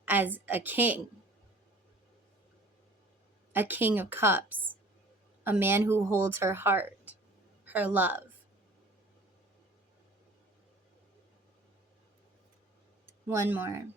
as a king of cups, a man who holds her heart, her love. One more.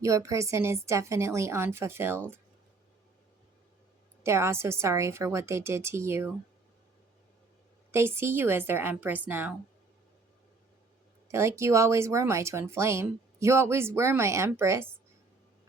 Your person is definitely unfulfilled. They're also sorry for what they did to you. They see you as their empress now. They're like, you always were my twin flame. You always were my empress.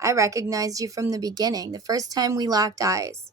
I recognized you from the beginning. The first time we locked eyes,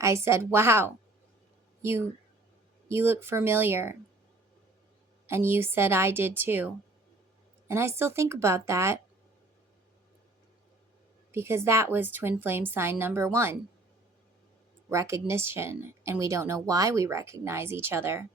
I said, wow, you look familiar. And you said I did too. And I still think about that because that was twin flame sign number 1, recognition. And we don't know why we recognize each other,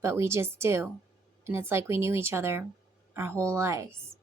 but we just do. And it's like we knew each other our whole lives.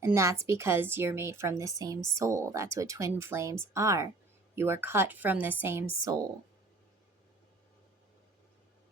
And that's because you're made from the same soul. That's what twin flames are. You are cut from the same soul.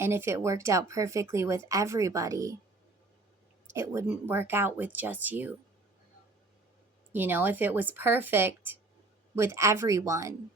And if it worked out perfectly with everybody, it wouldn't work out with just you. If it was perfect with everyone,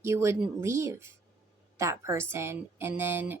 you wouldn't leave that person. And then,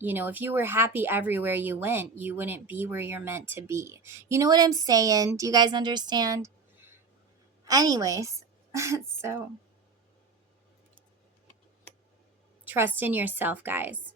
if you were happy everywhere you went, you wouldn't be where you're meant to be. You know what I'm saying? Do you guys understand? Anyways, so trust in yourself, guys.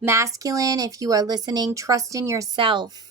Masculine, if you are listening, trust in yourself.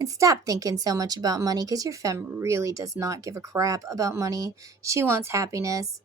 And stop thinking so much about money because your femme really does not give a crap about money. She wants happiness.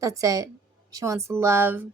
That's it. She wants love.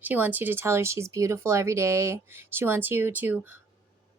She wants you to tell her she's beautiful every day. She wants you to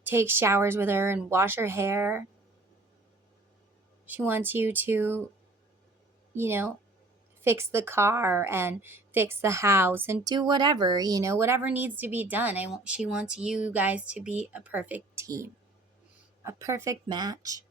take showers with her and wash her hair. She wants you to, fix the car and fix the house and do whatever, whatever needs to be done. She wants you guys to be a perfect team, a perfect match.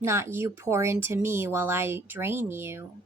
Not you pour into me while I drain you,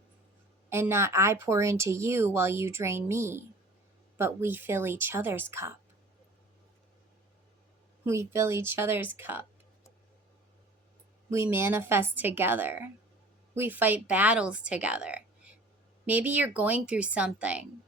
and not I pour into you while you drain me, but we fill each other's cup. We fill each other's cup. We manifest together. We fight battles together. Maybe you're going through something.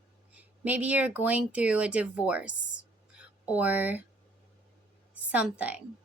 Maybe you're going through a divorce or something,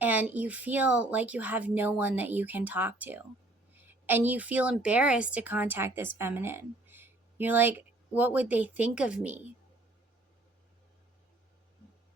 and you feel like you have no one that you can talk to. And you feel embarrassed to contact this feminine. You're like, what would they think of me?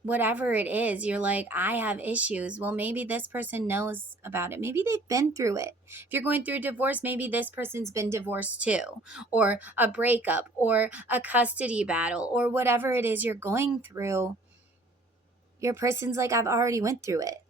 Whatever it is, you're like, I have issues. Well, maybe this person knows about it. Maybe they've been through it. If you're going through a divorce, maybe this person's been divorced too, or a breakup, or a custody battle, or whatever it is you're going through. Your person's like, I've already went through it.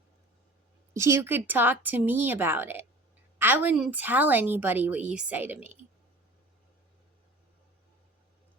You could talk to me about it. I wouldn't tell anybody what you say to me.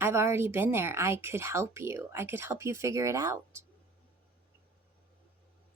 I've already been there. I could help you. I could help you figure it out.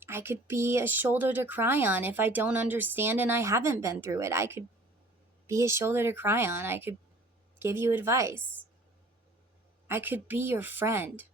I could be a shoulder to cry on if I don't understand and I haven't been through it. I could be a shoulder to cry on. I could give you advice. I could be your friend.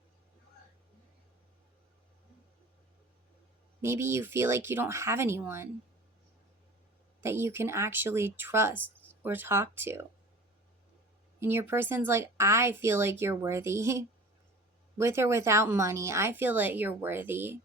Maybe you feel like you don't have anyone that you can actually trust or talk to. And your person's like, I feel like you're worthy. With or without money, I feel that you're worthy.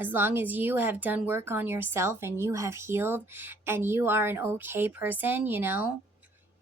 As long as you have done work on yourself and you have healed and you are an okay person, you're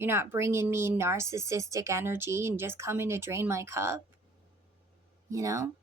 not bringing me narcissistic energy and just coming to drain my cup, then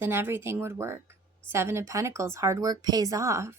everything would work. 7 of Pentacles, hard work pays off.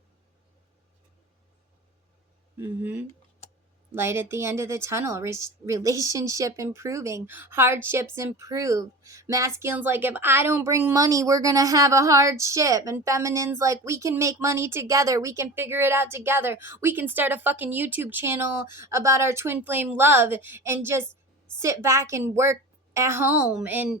Light at the end of the tunnel, relationship improving, hardships improve. Masculine's like, if I don't bring money, we're going to have a hardship. And feminine's like, we can make money together. We can figure it out together. We can start a fucking YouTube channel about our twin flame love and just sit back and work at home and,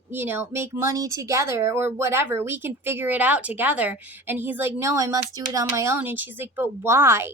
make money together or whatever. We can figure it out together. And he's like, no, I must do it on my own. And she's like, but why?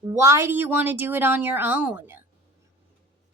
Why do you want to do it on your own?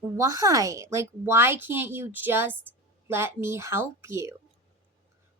Why? Like, why can't you just let me help you?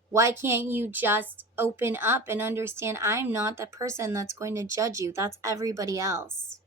Why can't you just open up and understand I'm not the person that's going to judge you? That's everybody else.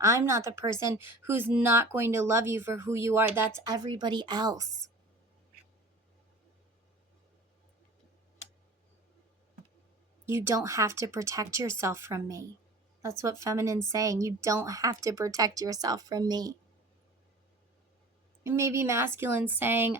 I'm not the person who's not going to love you for who you are. That's everybody else. You don't have to protect yourself from me. That's what feminine's saying. You don't have to protect yourself from me. And maybe masculine saying,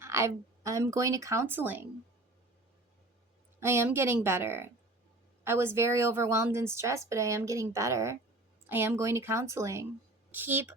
I'm going to counseling. I am getting better. I was very overwhelmed and stressed, but I am getting better. I am going to counseling. Keep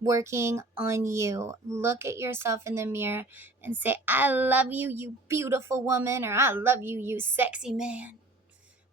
working on you. Look at yourself in the mirror and say, I love you, you beautiful woman, or I love you, you sexy man.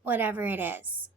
Whatever it is.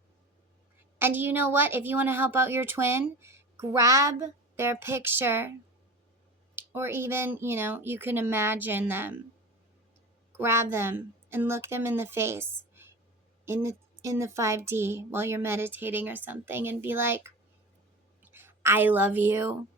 And you know what? If you want to help out your twin, grab their picture, or even, you can imagine them. Grab them and look them in the face in the 5D while you're meditating or something and be like, I love you.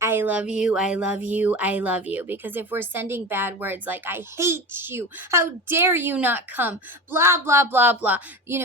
I love you. I love you. I love you. Because if we're sending bad words like, I hate you, how dare you not come, blah, blah, blah, blah,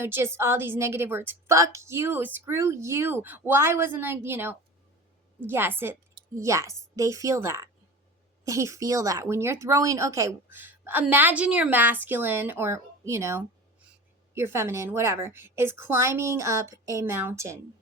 just all these negative words, fuck you, screw you, why wasn't I, yes, they feel that. They feel that when you're throwing, okay, imagine your masculine or, your feminine, whatever, is climbing up a mountain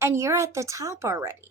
and you're at the top already.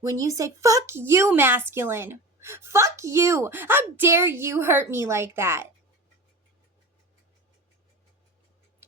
When you say, fuck you, masculine, fuck you, how dare you hurt me like that?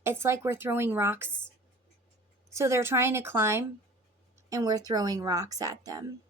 It's like we're throwing rocks So they're trying to climb and we're throwing rocks at them.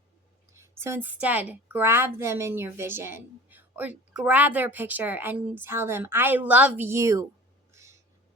So instead, grab them in your vision or grab their picture and tell them, I love you.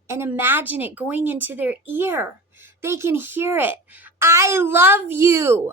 And imagine it going into their ear. They can hear it. I love you.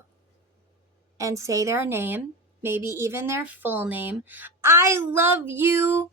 And say their name, maybe even their full name. I love you,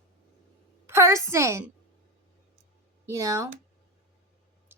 person. You know?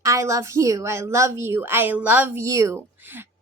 I love you. I love you. I love you.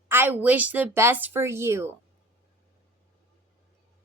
I wish the best for you.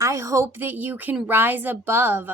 I hope that you can rise above.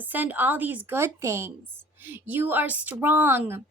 Send all these good things. You are strong.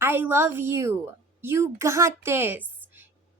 I love you. You got this.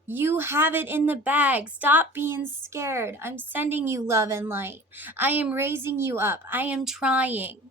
You have it in the bag. Stop being scared. I'm sending you love and light. I am raising you up. I am trying.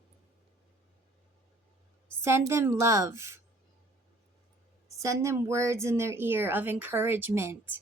Send them love. Send them words in their ear of encouragement.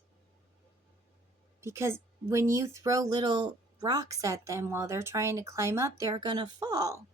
Because when you throw little rocks at them while they're trying to climb up, they're going to fall.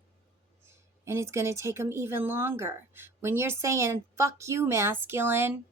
And it's going to take them even longer. When you're saying, fuck you, masculine,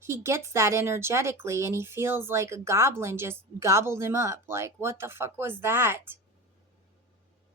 he gets that energetically and he feels like a goblin just gobbled him up. Like, what the fuck was that?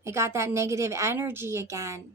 I got that negative energy again.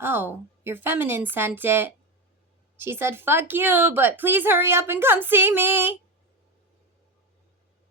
Oh, your feminine sent it. She said, fuck you, but please hurry up and come see me.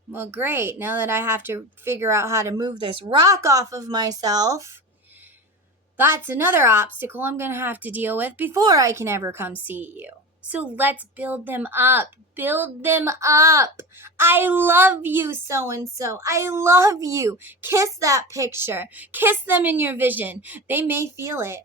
Well, great. Now that I have to figure out how to move this rock off of myself, that's another obstacle I'm going to have to deal with before I can ever come see you. So let's build them up. Build them up. I love you, so-and-so. I love you. Kiss that picture. Kiss them in your vision. They may feel it.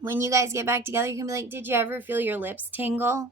When you guys get back together, you can be like, did you ever feel your lips tingle?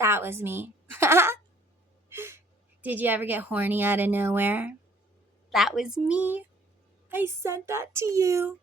That was me. Did you ever get horny out of nowhere? That was me. I sent that to you.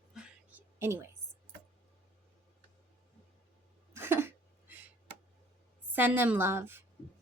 Anyways. Send them love.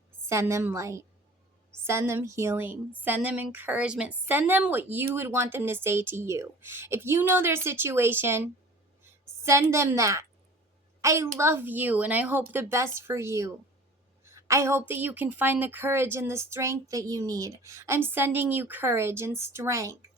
Send them light. Send them healing. Send them encouragement. Send them what you would want them to say to you. If you know their situation, send them that. I love you and I hope the best for you. I hope that you can find the courage and the strength that you need. I'm sending you courage and strength.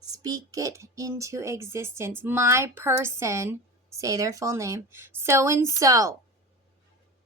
Speak it into existence. My person, say their full name, so-and-so,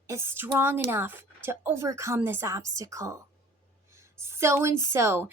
is strong enough to overcome this obstacle. So-and-so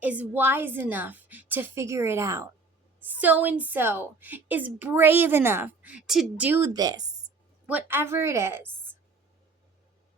is wise enough to figure it out. So-and-so is brave enough to do this. Whatever it is.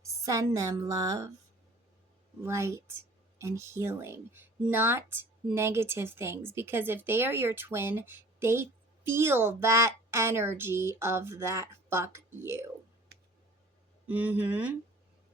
Send them love, light, and healing. Not negative things. Because if they are your twin, they feel that energy of that fuck you.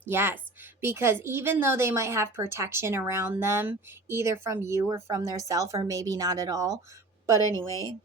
Yes. Because even though they might have protection around them, either from you or from their self, or maybe not at all. But anyway,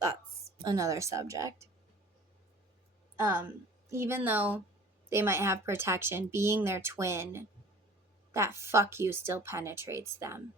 that's another subject. Even though they might have protection, being their twin, that fuck you still penetrates them.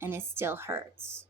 And it still hurts.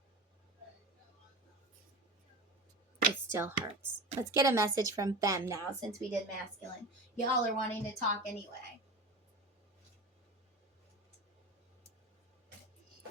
It still hurts. Let's get a message from Femme now, since we did masculine. Y'all are wanting to talk anyway.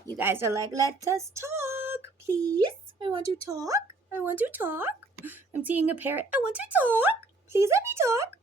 You guys are like, let us talk, please. I want to talk. I want to talk. I'm seeing a parrot. I want to talk. Please let me talk.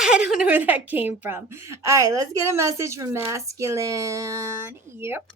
I don't know where that came from. All right, let's get a message from masculine. Yep.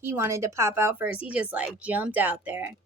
He wanted to pop out first. He just jumped out there.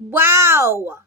Wow.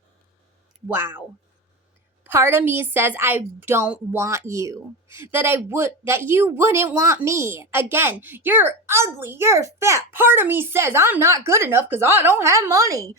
Part of me says I don't want you. That you wouldn't want me. Again, you're ugly, you're fat. Part of me says I'm not good enough because I don't have money.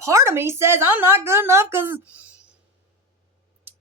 Part of me says I'm not good enough because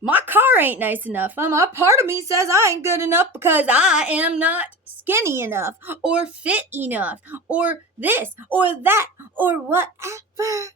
my car ain't nice enough. Part of me says I ain't good enough because I am not skinny enough or fit enough or this or that or whatever.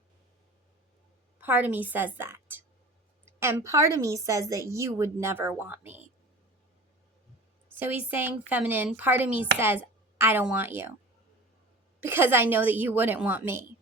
Part of me says that. And part of me says that you would never want me. So he's saying, feminine, part of me says, I don't want you. Because I know that you wouldn't want me.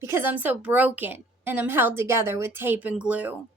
Because I'm so broken and I'm held together with tape and glue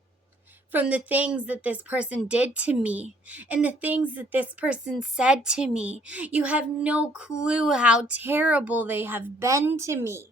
from the things that this person did to me and the things that this person said to me. You have no clue how terrible they have been to me.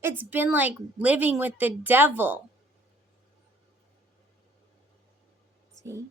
It's been like living with the devil. See?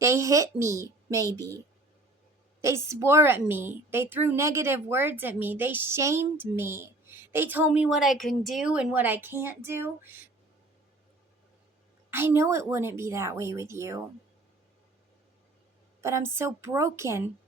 They hit me, maybe. They swore at me. They threw negative words at me. They shamed me. They told me what I can do and what I can't do. I know it wouldn't be that way with you. But I'm so broken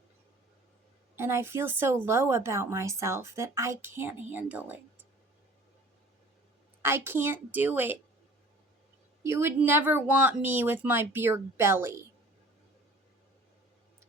and I feel so low about myself that I can't handle it. I can't do it. You would never want me with my beer belly.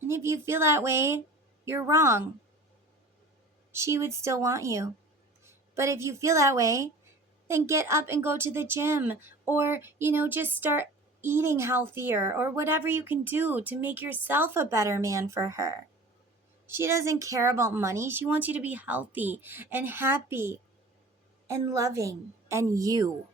And if you feel that way, you're wrong. She would still want you. But if you feel that way, then get up and go to the gym or, just start eating healthier or whatever you can do to make yourself a better man for her. She doesn't care about money. She wants you to be healthy and happy and loving and you.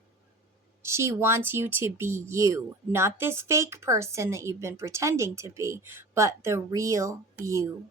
She wants you to be you, not this fake person that you've been pretending to be, but the real you.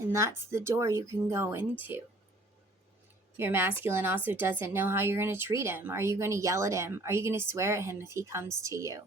And that's the door you can go into. Your masculine also doesn't know how you're going to treat him. Are you going to yell at him? Are you going to swear at him if he comes to you?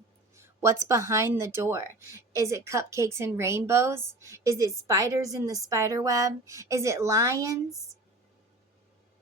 What's behind the door? Is it cupcakes and rainbows? Is it spiders in the spider web? Is it lions?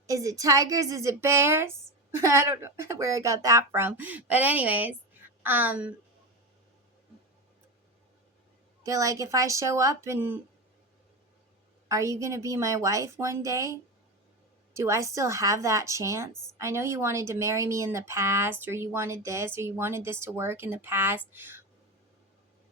Is it tigers? Is it bears? I don't know where I got that from. But anyways, they're like, if I show up and are you going to be my wife one day? Do I still have that chance? I know you wanted to marry me in the past, or you wanted this, or you wanted this to work in the past,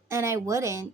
and I wouldn't.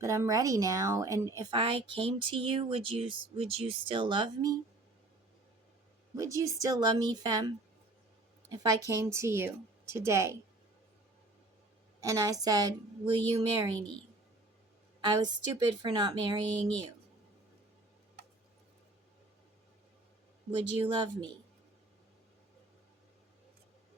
But I'm ready now, and if I came to you, would you still love me? Would you still love me, femme? If I came to you today and I said, will you marry me? I was stupid for not marrying you. Would you love me?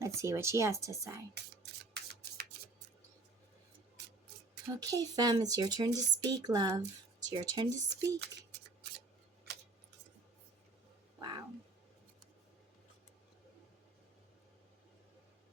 Let's see what she has to say. Okay, femme, it's your turn to speak, love. It's your turn to speak. Wow.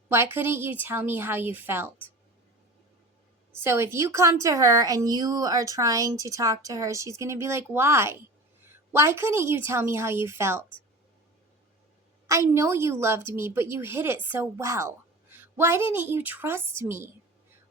Why couldn't you tell me how you felt? So if you come to her and you are trying to talk to her, she's going to be like, why? Why couldn't you tell me how you felt? I know you loved me, but you hid it so well. Why didn't you trust me?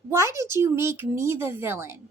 Why did you make me the villain?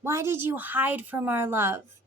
Why did you hide from our love?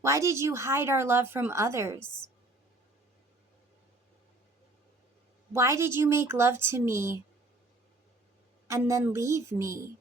Why did you hide our love from others? Why did you make love to me and then leave me?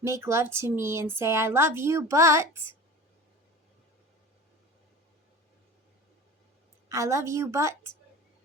Make love to me and say, I love you, but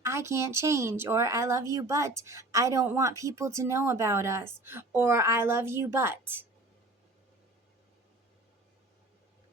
I can't change, or I love you, but I don't want people to know about us, or I love you, but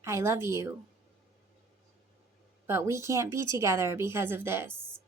I love you, but we can't be together because of this.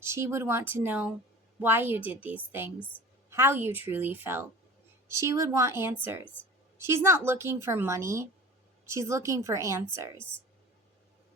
She would want to know why you did these things, how you truly felt. She would want answers. She's not looking for money. She's looking for answers.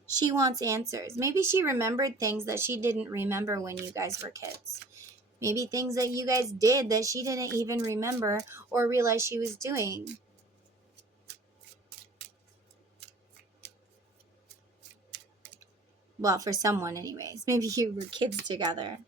She wants answers. Maybe she remembered things that she didn't remember when you guys were kids. Maybe things that you guys did that she didn't even remember or realize she was doing. Well, for someone anyways. Maybe you were kids together.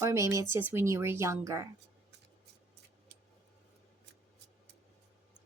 Or maybe it's just when you were younger.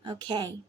Okay.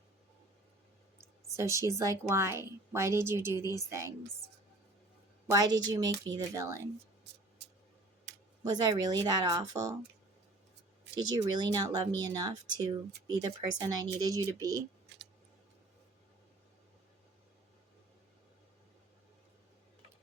So she's like, why? Why did you do these things? Why did you make me the villain? Was I really that awful? Did you really not love me enough to be the person I needed you to be?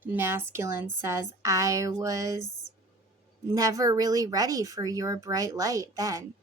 Masculine says, I was never really ready for your bright light then.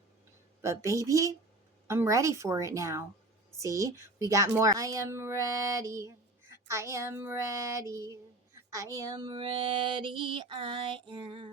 But baby, I'm ready for it now. See, we got more. I am ready. I am ready. I am ready. I am.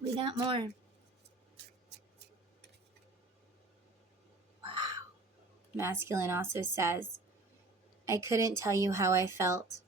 We got more. Wow. Masculine also says, I couldn't tell you how I felt.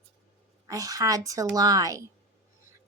I had to lie.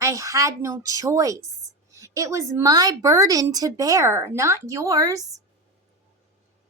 I had no choice. It was my burden to bear, not yours.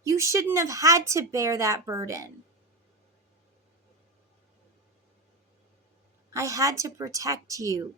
You shouldn't have had to bear that burden. I had to protect you,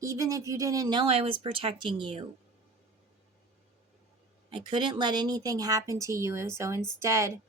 even if you didn't know I was protecting you. I couldn't let anything happen to you, so instead,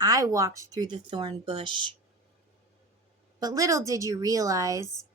I walked through the thorn bush. But little did you realize,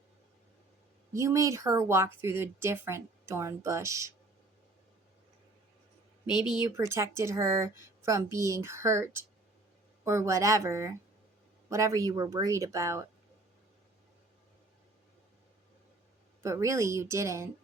you made her walk through the different thorn bush. Maybe you protected her from being hurt or whatever you were worried about. But really, you didn't.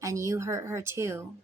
And you hurt her too.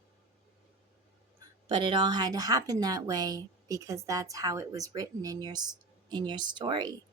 But it all had to happen that way because that's how it was written in your story.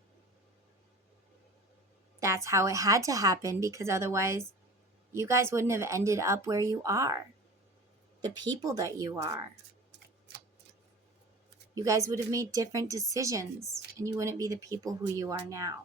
That's how it had to happen, because otherwise you guys wouldn't have ended up where you are. The people that you are. You guys would have made different decisions and you wouldn't be the people who you are now.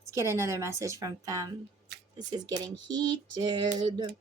Let's get another message from Femme. This is getting heated.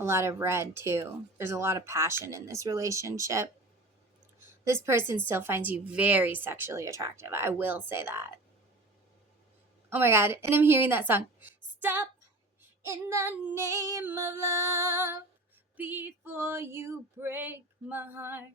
A lot of red too. There's a lot of passion in this relationship. This person still finds you very sexually attractive. I will say that. Oh my God. And I'm hearing that song. Stop in the name of love before you break my heart.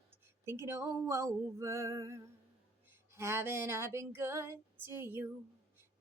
Think it all over. Haven't I been good to you?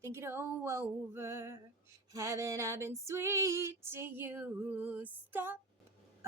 Think it all over. Haven't I been sweet to you? Stop.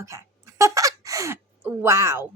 Okay. Wow.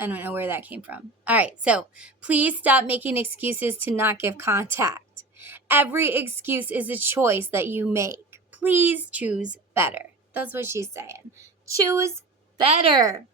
I don't know where that came from. All right. So please stop making excuses to not give contact. Every excuse is a choice that you make. Please choose better. That's what she's saying. Choose better.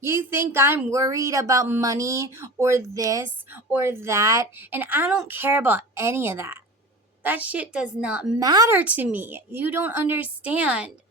You think I'm worried about money or this or that, and I don't care about any of that. That shit does not matter to me. You don't understand.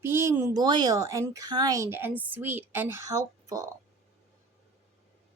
Being loyal and kind and sweet and helpful.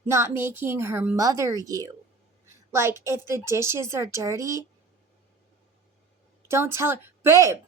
Not making her mother you. Like, if the dishes are dirty, don't tell her, babe,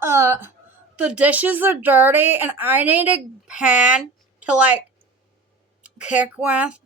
the dishes are dirty and I need a pan to, like, kick with.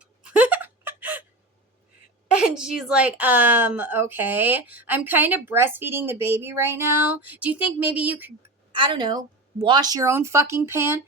And she's like, okay. I'm kind of breastfeeding the baby right now. Do you think maybe you could, I don't know, wash your own fucking pan?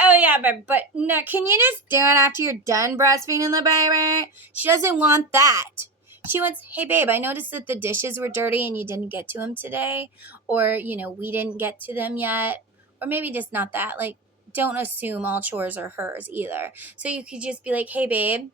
Oh yeah, but no, can you just do it after you're done breastfeeding the baby? She doesn't want that. She wants, hey babe, I noticed that the dishes were dirty and you didn't get to them today. Or, we didn't get to them yet. Or maybe just not that. Like, don't assume all chores are hers either. So you could just be like, hey babe,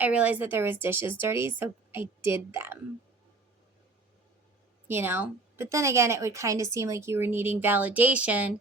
I realized that there was dishes dirty, so I did them. But then again, it would kind of seem like you were needing validation.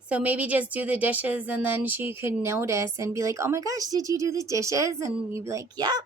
So maybe just do the dishes and then she could notice and be like, oh my gosh, did you do the dishes? And you'd be like, yeah,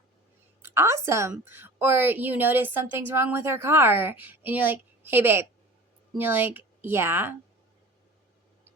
awesome. Or you notice something's wrong with her car and you're like, hey babe. And you're like, yeah.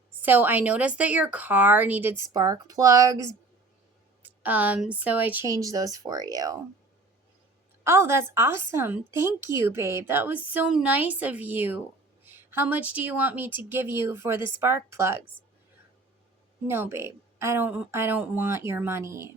So I noticed that your car needed spark plugs. So I changed those for you. Oh, that's awesome. Thank you, babe. That was so nice of you. How much do you want me to give you for the spark plugs? No, babe. I don't want your money.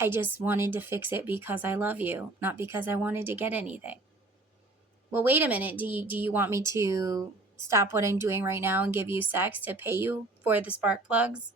I just wanted to fix it because I love you, not because I wanted to get anything. Well, wait a minute. Do you want me to stop what I'm doing right now and give you sex to pay you for the spark plugs?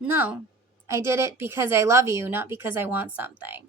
No. I did it because I love you, not because I want something.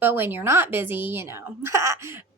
But when you're not busy, you know,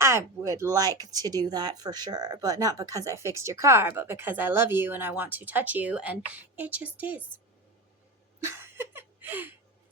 I would like to do that for sure. But not because I fixed your car, but because I love you and I want to touch you. And it just is.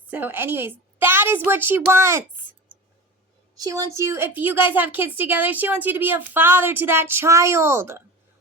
So, anyways, that is what she wants. She wants you, if you guys have kids together, she wants you to be a father to that child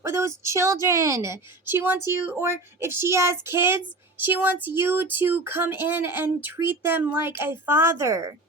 or those children. She wants you, or if she has kids, she wants you to come in and treat them like a father.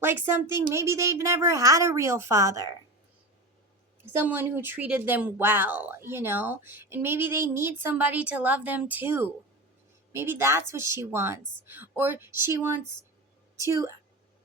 Like something, maybe they've never had a real father. Someone who treated them well, you know? And maybe they need somebody to love them too. Maybe that's what she wants. Or she wants to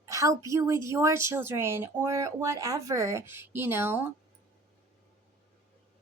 help you with your children or whatever, you know?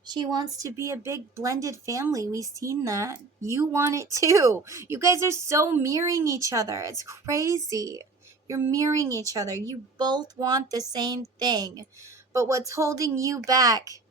She wants to be a big blended family. We've seen that. You want it too. You guys are so mirroring each other. It's crazy. You're mirroring each other. You both want the same thing. But what's holding you back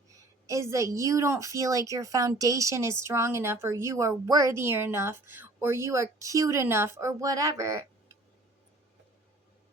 is that you don't feel like your foundation is strong enough, or you are worthy enough, or you are cute enough, or whatever.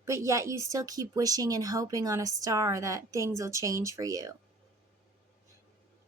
But yet you still keep wishing and hoping on a star that things will change for you.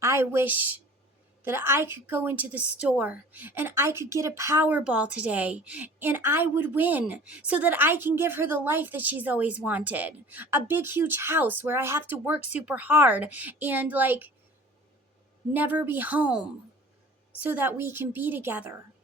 I wish that I could go into the store and I could get a Powerball today and I would win so that I can give her the life that she's always wanted. A big, huge house where I have to work super hard and like never be home so that we can be together.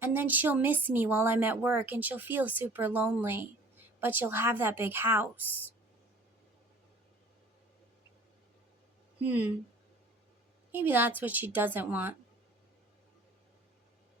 And then she'll miss me while I'm at work and she'll feel super lonely, but she'll have that big house. Maybe that's what she doesn't want.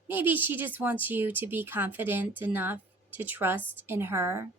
Maybe she just wants you to be confident enough to trust in her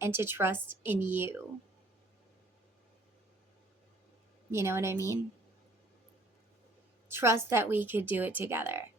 and to trust in you. You know what I mean? Trust that we could do it together.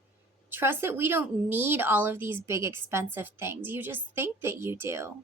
Trust that we don't need all of these big expensive things. You just think that you do.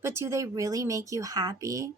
But do they really make you happy?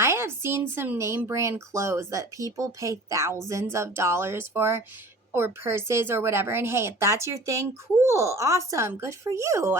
I have seen some name brand clothes that people pay thousands of dollars for, or purses or whatever. And hey, if that's your thing, cool, awesome, good for you.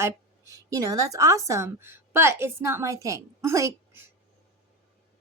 That's awesome. But it's not my thing. Like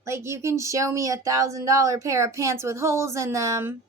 you can show me $1,000 pair of pants with holes in them,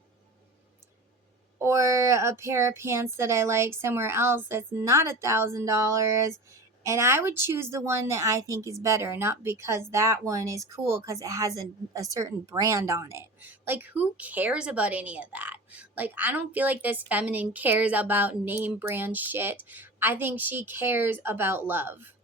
or a pair of pants that I like somewhere else that's not $1,000. And I would choose the one that I think is better, not because that one is cool because it has a certain brand on it. Like, who cares about any of that? Like, I don't feel like this feminine cares about name brand shit. I think she cares about love.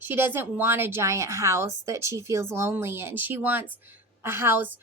She doesn't want a giant house that she feels lonely in. She wants a house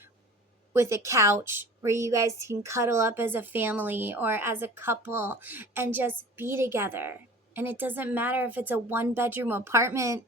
with a couch where you guys can cuddle up as a family or as a couple and just be together. And it doesn't matter if it's a 1-bedroom apartment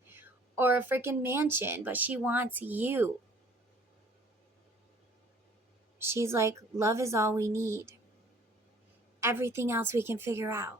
or a freaking mansion, but she wants you. She's like, love is all we need. Everything else we can figure out.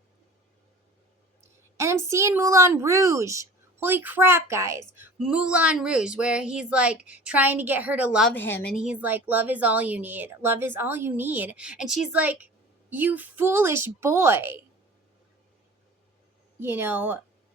And I'm seeing Moulin Rouge. Holy crap, guys. Moulin Rouge, where he's like trying to get her to love him. And he's like, love is all you need. Love is all you need. And she's like, you foolish boy.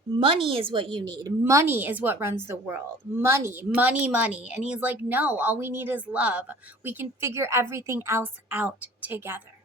Money is what you need. Money is what runs the world. Money, money, money. And he's like, no, all we need is love. We can figure everything else out together.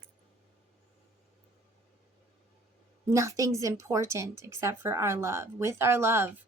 Nothing's important except for our love. With our love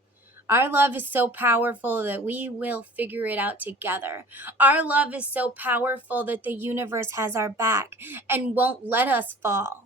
is so powerful that we will figure it out together. Our love is so powerful that the universe has our back and won't let us fall.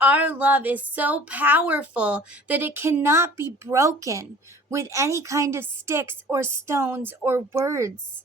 Our love is so powerful that it cannot be broken with any kind of sticks or stones or words.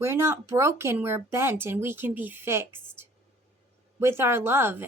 We're not broken, we're bent, and we can be fixed. With our love,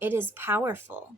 it is powerful.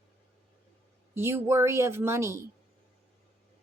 You worry of money.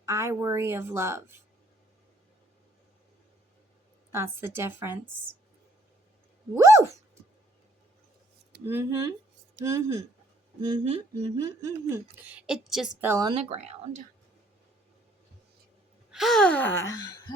I worry of love. That's the difference. Woo! It just fell on the ground.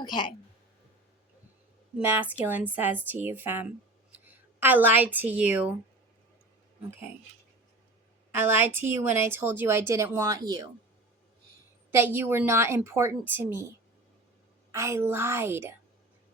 Okay. Masculine says to you, femme, I lied to you. Okay. I lied to you when I told you I didn't want you, that you were not important to me. I lied.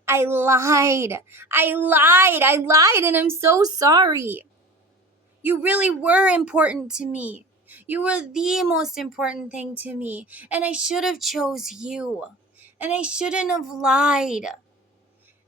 I lied. I lied. I lied, and I'm so sorry. You really were important to me. You were the most important thing to me, and I should have chose you. And I shouldn't have lied.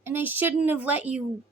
And I shouldn't have let you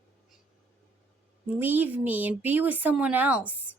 leave me and be with someone else.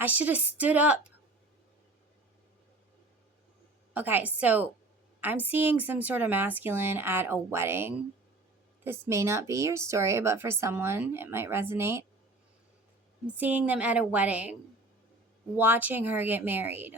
I should have stood up. Okay, so I'm seeing some sort of masculine at a wedding. This may not be your story, but for someone, it might resonate. I'm seeing them at a wedding, watching her get married.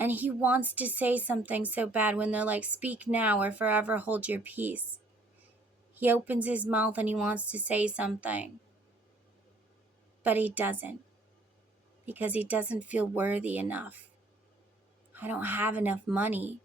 And he wants to say something so bad when they're like, speak now or forever hold your peace. He opens his mouth and he wants to say something. But he doesn't. Because he doesn't feel worthy enough. I don't have enough money.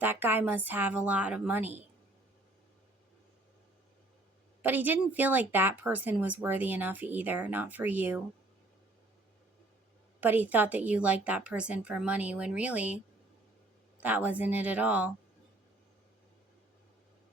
That guy must have a lot of money. But he didn't feel like that person was worthy enough either, not for you. But he thought that you liked that person for money when really, that wasn't it at all.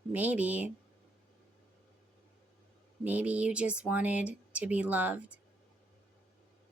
Maybe you just wanted to be loved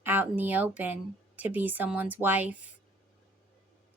out in the open, to be someone's wife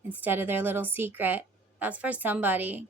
instead of their little secret. That's for somebody.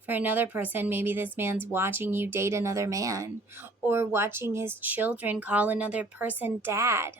For another person, maybe this man's watching you date another man or watching his children call another person dad.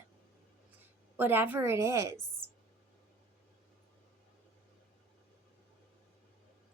Whatever it is.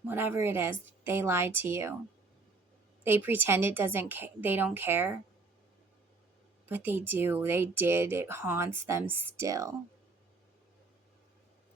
Whatever it is, they lied to you. They pretend they don't care. But they do. They did. It haunts them still.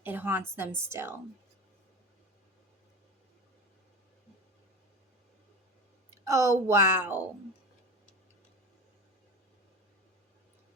It haunts them still. Oh, wow.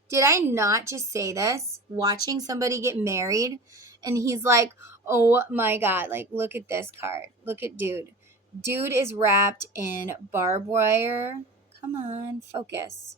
Did I not just say this? Watching somebody get married, and he's like, oh my God, like, look at this card. Look at dude. Dude is wrapped in barbed wire. Come on, focus.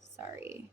Sorry.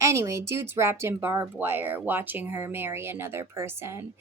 Anyway, dude's wrapped in barbed wire watching her marry another person.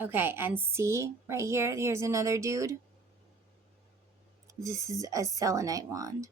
Okay, and see right here, here's another dude. This is a selenite wand.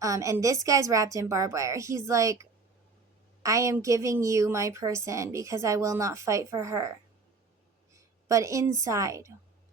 And this guy's wrapped in barbed wire. He's like, I am giving you my person because I will not fight for her. But inside,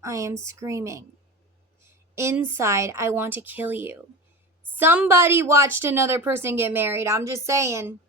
I am screaming. Inside, I want to kill you. Somebody watched another person get married. I'm just saying.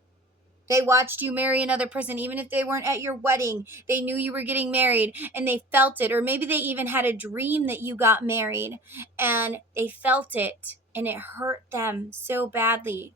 They watched you marry another person, even if they weren't at your wedding. They knew you were getting married and they felt it. Or maybe they even had a dream that you got married and they felt it and it hurt them so badly.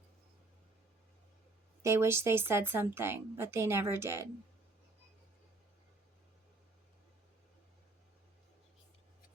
They wish they said something, but they never did.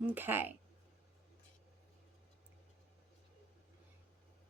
Okay.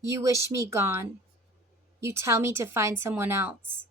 You wish me gone. You tell me to find someone else,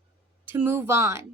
to move on.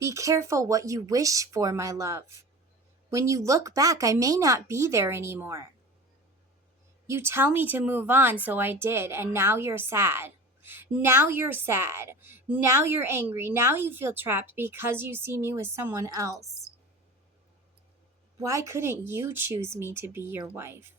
Be careful what you wish for, my love. When you look back, I may not be there anymore. You tell me to move on, so I did, and now you're sad. Now you're sad. Now you're angry. Now you feel trapped because you see me with someone else. Why couldn't you choose me to be your wife?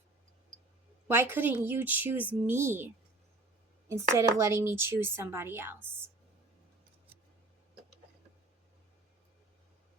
Why couldn't you choose me instead of letting me choose somebody else?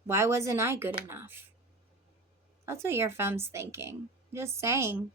Why wasn't I good enough? That's what your femme's thinking. Just saying.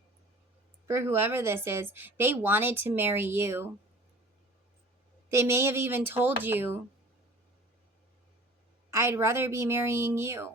For whoever this is, they wanted to marry you. They may have even told you, I'd rather be marrying you.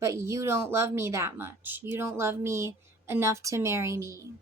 But you don't love me that much. You don't love me enough to marry me,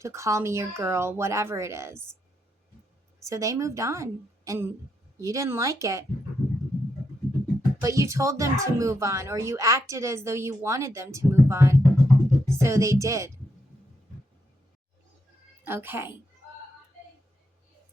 to call me your girl, whatever it is. So they moved on, and you didn't like it. But you told them to move on, or you acted as though you wanted them to move on. So they did. Okay.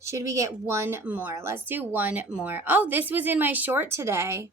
Should we get one more? Let's do one more. Oh, this was in my short today.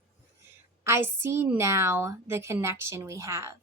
I see now the connection we have.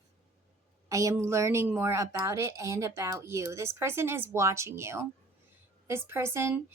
I am learning more about it and about you. This person is watching you. This person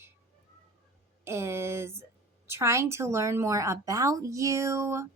is trying to learn more about you.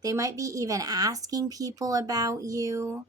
They might be even asking people about you,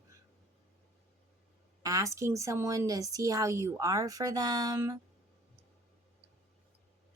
asking someone to see how you are for them.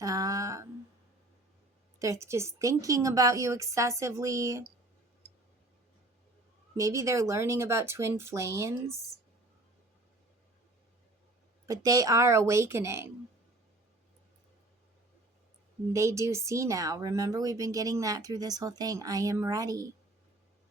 They're just thinking about you excessively. Maybe they're learning about twin flames. But they are awakening. They do see now. Remember, we've been getting that through this whole thing. I am ready.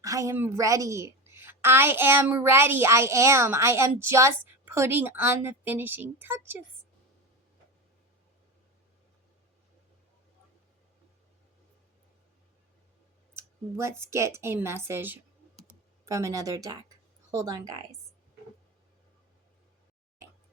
I am ready. I am ready. I am. I am just putting on the finishing touches. Let's get a message from another deck. Hold on, guys.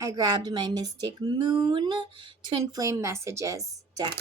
I grabbed my Mystic Moon Twin Flame Messages deck.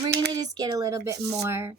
We're going to just get a little bit more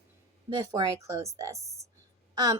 before I close this.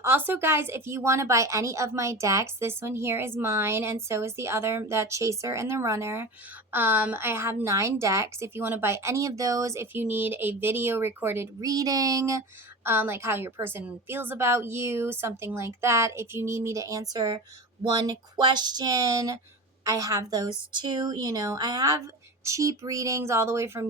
Also, guys, if you want to buy any of my decks, this one here is mine, and so is the other, the Chaser and the Runner. I have 9 decks. If you want to buy any of those, if you need a video recorded reading, like how your person feels about you, something like that. If you need me to answer one question, I have those too. You know, I have cheap readings all the way from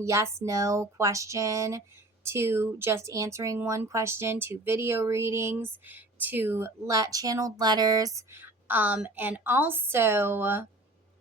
yes, no question to just answering one question, to video readings, to channeled letters. And also,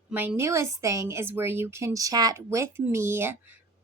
my newest thing is where you can chat with me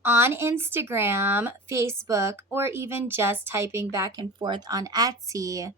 on Instagram, Facebook, or even just typing back and forth on Etsy.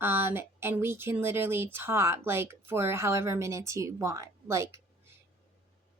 And we can literally talk like for however minutes you want. Like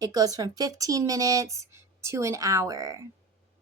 it goes from 15 minutes to an hour.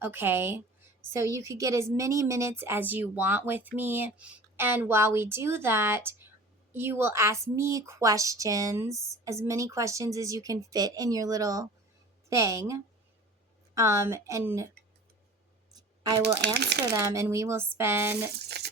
Okay. So you could get as many minutes as you want with me. And while we do that, you will ask me questions, as many questions as you can fit in your little thing. And I will answer them and we will spend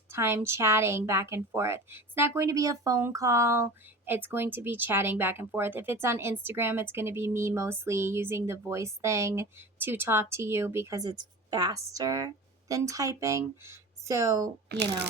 time chatting back and forth. It's not going to be a phone call. It's going to be chatting back and forth. If it's on Instagram, it's going to be me mostly using the voice thing to talk to you because it's faster than typing. So, you know,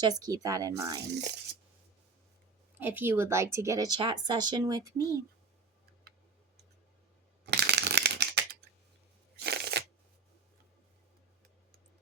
just keep that in mind if you would like to get a chat session with me.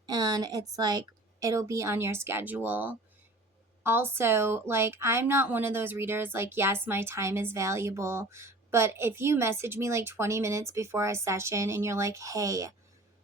And it's like, it'll be on your schedule. Also, like, I'm not one of those readers, like, yes, my time is valuable. But if you message me like 20 minutes before a session and you're like, hey,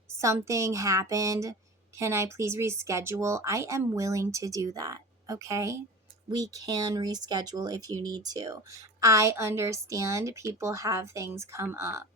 something happened, can I please reschedule? I am willing to do that. Okay. We can reschedule if you need to. I understand people have things come up.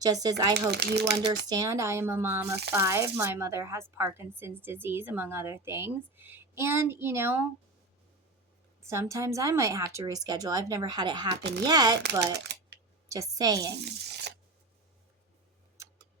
Just as I hope you understand, I am a mom of 5. My mother has Parkinson's disease, among other things. And, you know, sometimes I might have to reschedule. I've never had it happen yet, but just saying.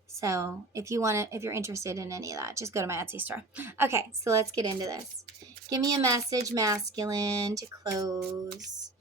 So if you're interested in any of that, just go to my Etsy store. Okay, so let's get into this. Give me a message, masculine, to close.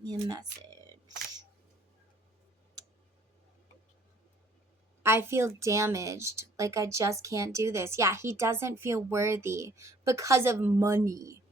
Give me a message. I feel damaged, like I just can't do this. Yeah, he doesn't feel worthy because of money.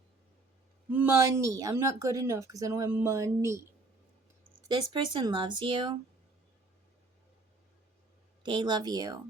Money. I'm not good enough because I don't have money. This person loves you. They love you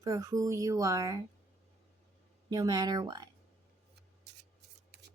for who you are, no matter what.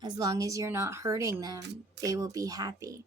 As long as you're not hurting them, they will be happy.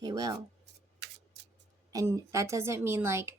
They will. And that doesn't mean like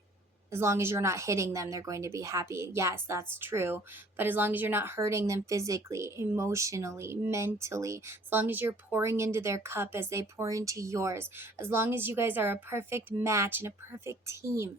as long as you're not hitting them, they're going to be happy. Yes, that's true. But as long as you're not hurting them physically, emotionally, mentally, as long as you're pouring into their cup as they pour into yours, as long as you guys are a perfect match and a perfect team,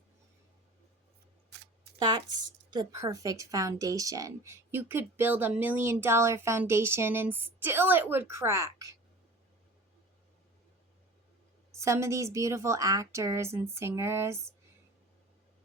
that's the perfect foundation. You could build $1 million foundation and still it would crack. Some of these beautiful actors and singers,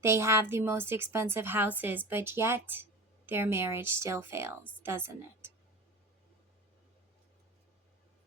they have the most expensive houses, but yet their marriage still fails, doesn't it?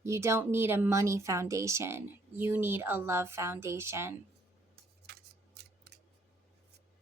You don't need a money foundation. You need a love foundation.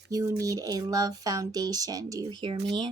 You need a love foundation. Do you hear me?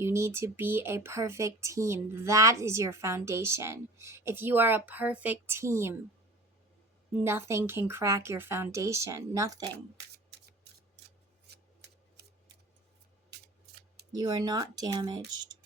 You need to be a perfect team. That is your foundation. If you are a perfect team, nothing can crack your foundation. Nothing. You are not damaged.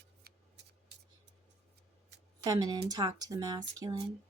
Feminine, talk to the masculine.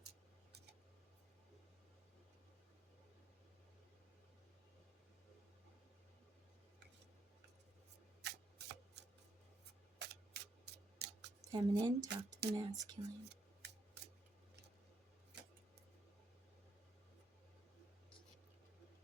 Feminine, talk to the masculine.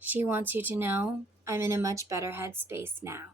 She wants you to know I'm in a much better headspace now.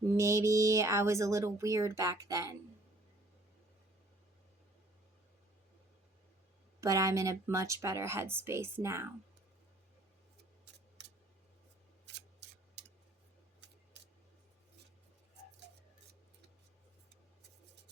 Maybe I was a little weird back then, but I'm in a much better headspace now.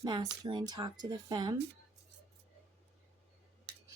Masculine, talk to the femme.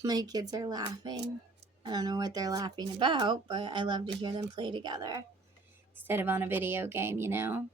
My kids are laughing. I don't know what they're laughing about, but I love to hear them play together instead of on a video game, you know?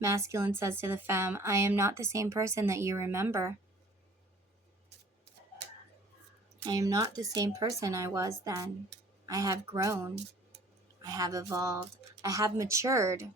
Masculine says to the femme, I am not the same person that you remember. I am not the same person I was then. I have grown. I have evolved. I have matured.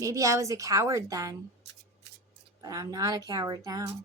Maybe I was a coward then, but I'm not a coward now.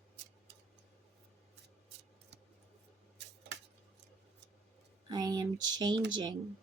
I am changing.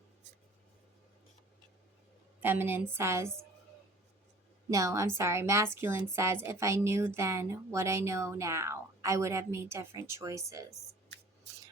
Feminine says, no, I'm sorry. Masculine says, if I knew then what I know now, I would have made different choices.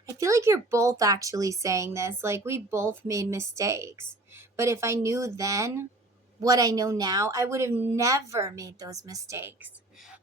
I feel like you're both actually saying this. Like, we both made mistakes. But if I knew then what I know now, I would have never made those mistakes.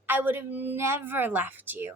I would have never left you.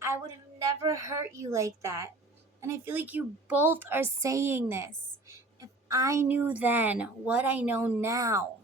I would have never hurt you like that. And I feel like you both are saying this. If I knew then what I know now,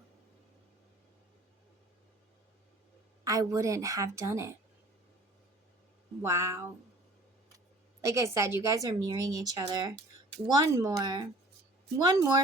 I wouldn't have done it. Wow. Like I said, you guys are mirroring each other. One more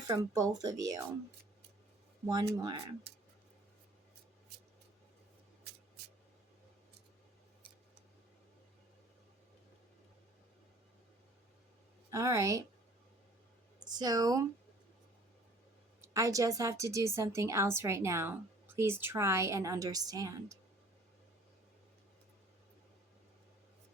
from both of you. One more. All right. So I just have to do something else right now. Please try and understand.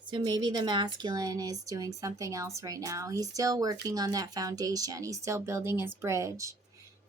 So maybe the masculine is doing something else right now. He's still working on that foundation. He's still building his bridge.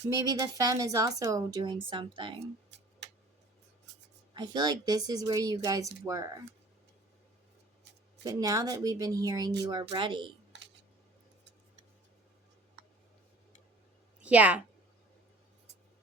Maybe the femme is also doing something. I feel like this is where you guys were. But now that we've been hearing you are ready. Yeah.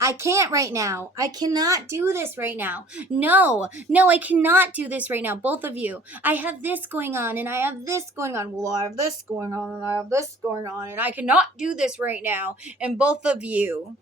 I can't right now. I cannot do this right now. No, I cannot do this right now. Both of you. I have this going on and I have this going on. Well, I have this going on and I have this going on and I cannot do this right now. And both of you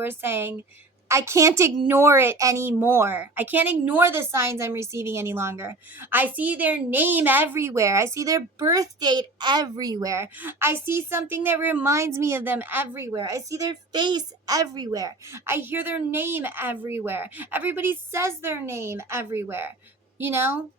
are saying, I can't ignore it anymore. I can't ignore the signs I'm receiving any longer. I see their name everywhere. I see their birth date everywhere. I see something that reminds me of them everywhere. I see their face everywhere. I hear their name everywhere. Everybody says their name everywhere. You know?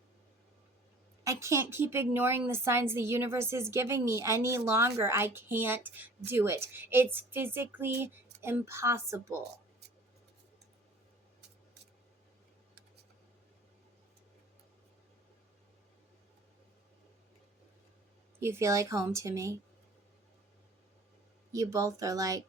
I can't keep ignoring the signs the universe is giving me any longer. I can't do it. It's physically impossible. You feel like home to me. You both are like,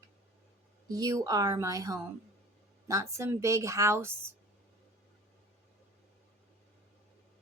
you are my home. Not some big house.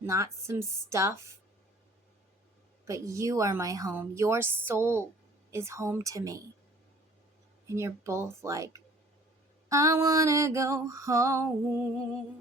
Not some stuff. But you are my home. Your soul is home to me. And you're both like, I want to go home.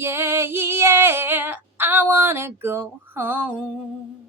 Yeah, yeah, I wanna go home.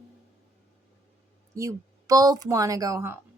You both wanna go home.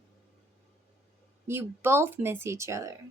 You both miss each other.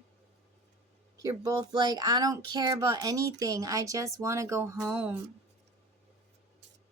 You're both like, I don't care about anything. I just wanna go home.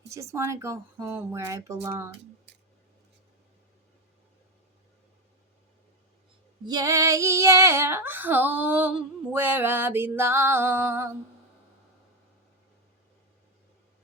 I just wanna go home where I belong. Yeah, yeah, home where I belong.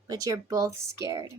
But you're both scared.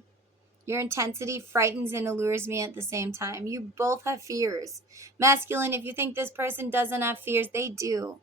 Your intensity frightens and allures me at the same time. You both have fears. Masculine, if you think this person doesn't have fears, they do.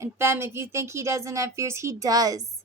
And femme, if you think he doesn't have fears, he does.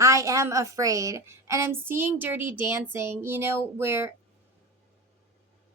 I am afraid. And I'm seeing Dirty Dancing, you know, where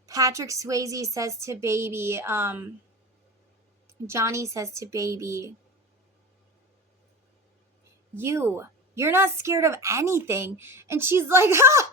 Patrick Swayze says to Baby, Johnny says to Baby, you're not scared of anything. And she's like, ha!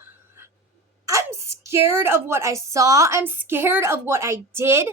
I'm scared of what I saw. I'm scared of what I did.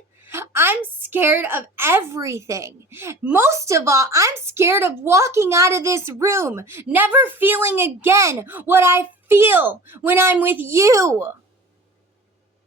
I'm scared of everything. Most of all, I'm scared of walking out of this room, never feeling again what I feel when I'm with you.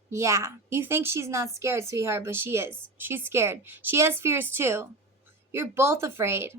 Yeah, you think she's not scared, sweetheart, but she is. She's scared. She has fears too. You're both afraid.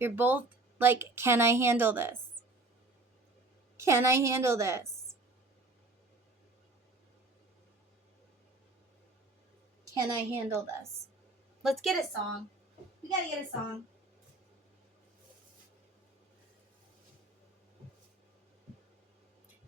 You're both like, can I handle this? Can I handle this? Can I handle this? Let's get a song. We gotta get a song.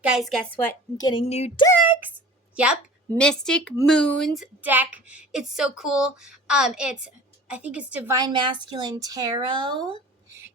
Guys, guess what? I'm getting new decks. Yep, Mystic Moon's deck. It's so cool. I think it's Divine Masculine Tarot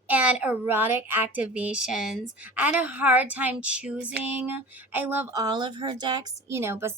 and Erotic Activations. I had a hard time choosing. I love all of her decks, you know, but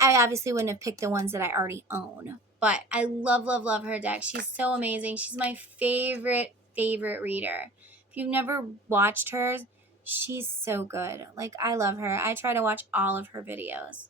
I obviously wouldn't have picked the ones that I already own. But I love, love, love her deck. She's so amazing. She's my favorite reader. If you've never watched hers, she's so good. Like, I love her. I try to watch all of her videos.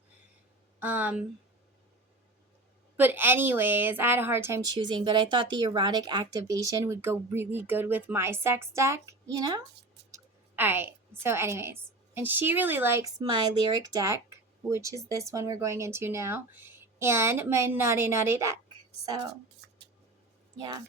But anyways, I had a hard time choosing, but I thought the Erotic Activation would go really good with my sex deck, you know? All right. So anyways, and she really likes my lyric deck, which is this one we're going into now, and my naughty deck. So yeah,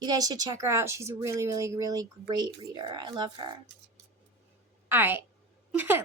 you guys should check her out. She's a really, really, really great reader. I love her. All right,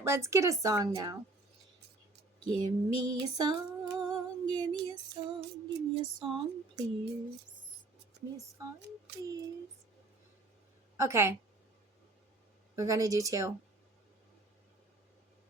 let's get a song now. Give me a song, give me a song, give me a song, please. Give me a song, please. Okay, we're gonna do two.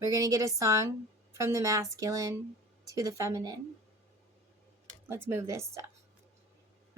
We're gonna get a song from the masculine to the feminine. Let's move this stuff.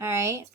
All right.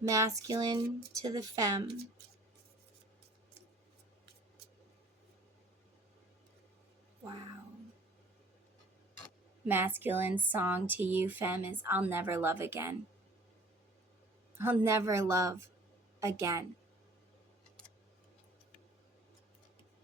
Masculine to the femme. Wow. Masculine song to you, femme, is I'll never love again. I'll never love again.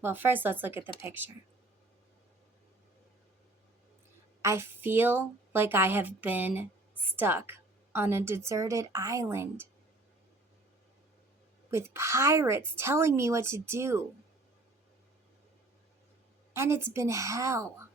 Well, first let's look at the picture. I feel like I have been stuck on a deserted island with pirates telling me what to do. And it's been hell.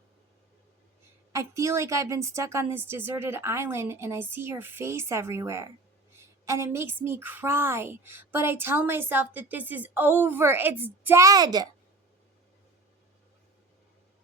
I feel like I've been stuck on this deserted island and I see your face everywhere. And it makes me cry. But I tell myself that this is over. It's dead.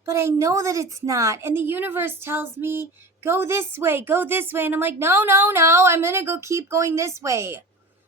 But I know that it's not. And the universe tells me, go this way, go this way. And I'm like, no, no, no. I'm going to keep going this way.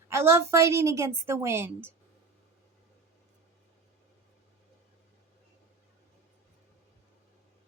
I love fighting against the wind.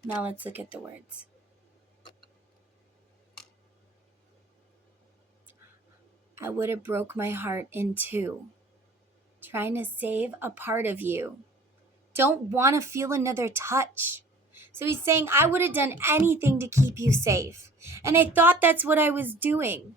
Now let's look at the words. I would have broke my heart in two, trying to save a part of you. Don't want to feel another touch. So he's saying, I would have done anything to keep you safe. And I thought that's what I was doing.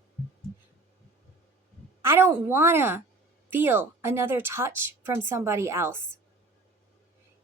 I don't want to feel another touch from somebody else.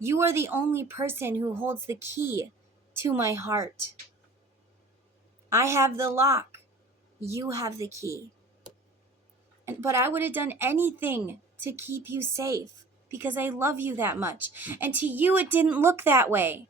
You are the only person who holds the key to my heart. I have the lock. You have the key. But I would have done anything to keep you safe because I love you that much. And to you, it didn't look that way.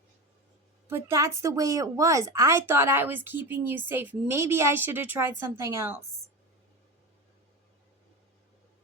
But that's the way it was. I thought I was keeping you safe. Maybe I should have tried something else.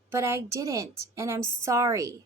But I didn't, and I'm sorry.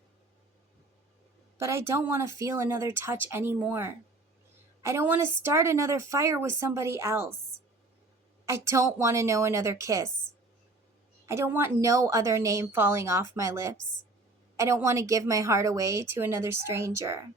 But I don't want to feel another touch anymore. I don't want to start another fire with somebody else. I don't want to know another kiss. I don't want no other name falling off my lips. I don't want to give my heart away to another stranger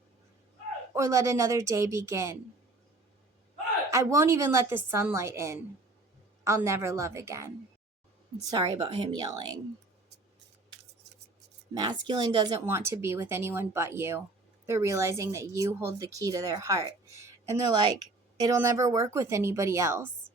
or let another day begin. I won't even let the sunlight in. I'll never love again. Sorry about him yelling. Masculine doesn't want to be with anyone but you. They're realizing that you hold the key to their heart. And they're like, it'll never work with anybody else.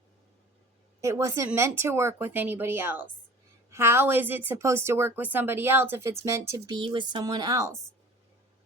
It wasn't meant to work with anybody else. How is it supposed to work with somebody else if it's meant to be with someone else?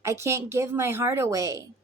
I can't give my heart away.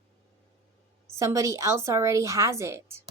Somebody else already has it.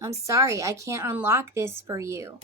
I'm sorry, I can't unlock this for you.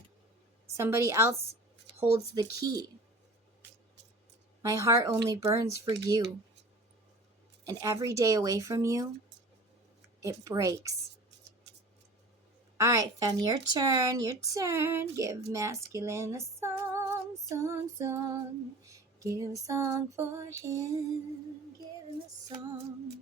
Somebody else holds the key. My heart only burns for you. And every day away from you, it breaks. All right, femme, your turn. Give masculine a song. Give a song for him. Give him a song.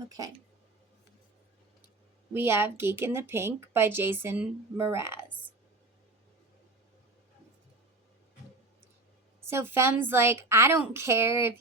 Okay. We have Geek in the Pink by Jason Mraz. So femme's like, I don't care.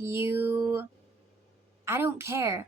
I don't care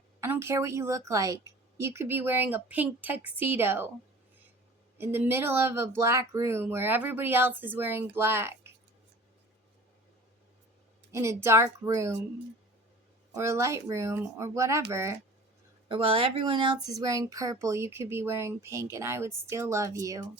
what you look like. You could be wearing a pink tuxedo in the middle of a black room where everybody else is wearing black. In a dark room or a light room or whatever. Or while everyone else is wearing purple, you could be wearing pink and I would still love you.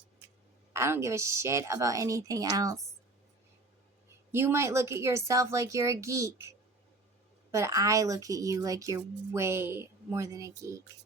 I don't give a shit about anything else. You might look at yourself like you're a geek, but I look at you like you're way more than a geek.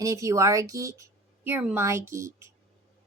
And if you are a geek, you're my geek,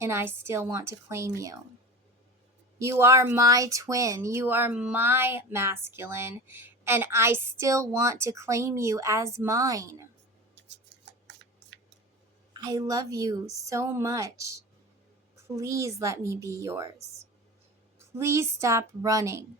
and I still want to claim you. You are my twin. You are my masculine, and I still want to claim you as mine. I love you so much. Please let me be yours. Please stop running.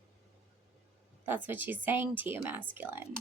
That's what she's saying to you, masculine.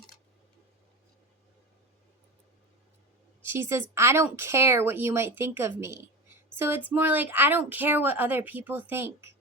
She says, I don't care what you might think of me. So it's more like, I don't care what other people think.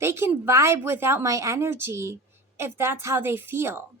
They can vibe without my energy if that's how they feel.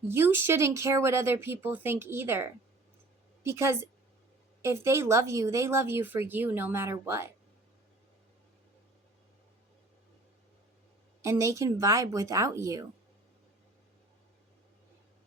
You shouldn't care what other people think either. Because if they love you for you no matter what. And they can vibe without you.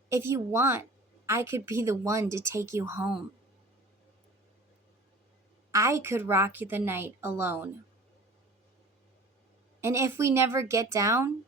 If you want, I could be the one to take you home. I could rock you the night alone. And if we never get down,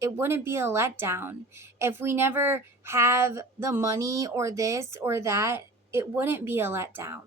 it wouldn't be a letdown. If we never have the money or this or that, it wouldn't be a letdown.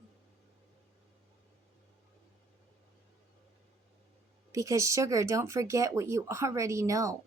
Because sugar, don't forget what you already know.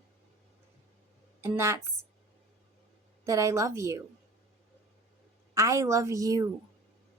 And that's that I love you. I love you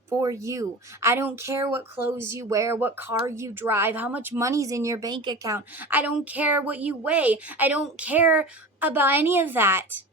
for you. I don't care what clothes you wear, what car you drive, how much money's in your bank account. I don't care what you weigh. I don't care about any of that.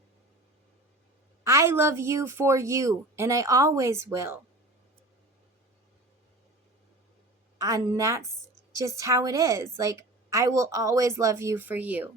I love you for you, and I always will. And that's just how it is. Like, I will always love you for you.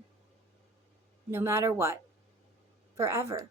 No matter what. Forever.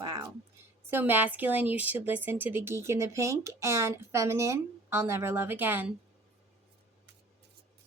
Wow. So masculine, you should listen to the Geek in the Pink, and feminine, I'll never love again.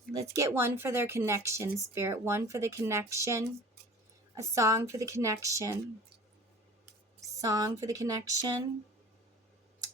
Let's get one for their connection, spirit. One for the connection. A song for the connection. Song for the connection.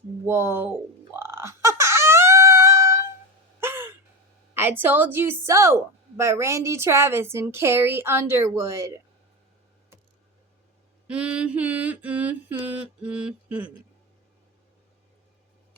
Whoa. I Told You So by Randy Travis and Carrie Underwood.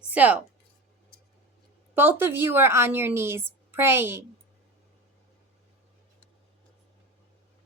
So, both of you are on your knees praying.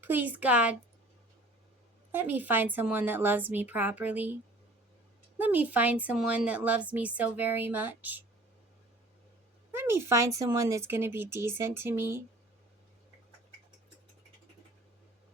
Please, God, let me find someone that loves me properly. Let me find someone that loves me so very much. Let me find someone that's going to be decent to me.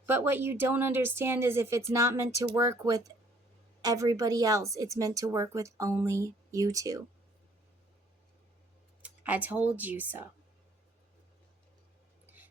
But what you don't understand is if it's not meant to work with everybody else, it's meant to work with only you two. I told you so.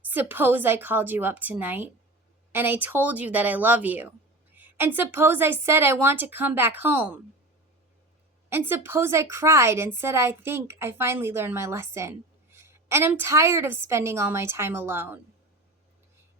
Suppose I called you up tonight and I told you that I love you. And suppose I said I want to come back home. And suppose I cried and said I think I finally learned my lesson. And I'm tired of spending all my time alone.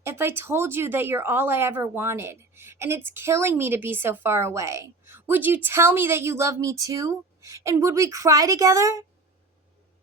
If I told you that you're all I ever wanted and it's killing me to be so far away, would you tell me that you love me too? And would we cry together?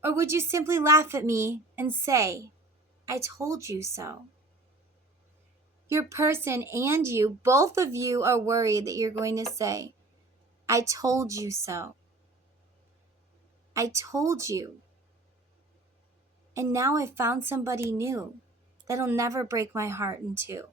Or would you simply laugh at me and say, I told you so? Your person and you, both of you are worried that you're going to say, I told you so. I told you. And now I've found somebody new that'll never break my heart in two.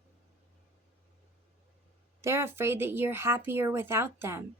They're afraid that you're happier without them.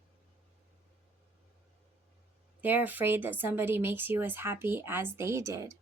They're afraid that somebody makes you as happy as they did.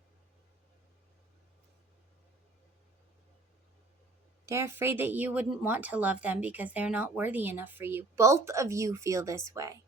They're afraid that you wouldn't want to love them because they're not worthy enough for you. Both of you feel this way.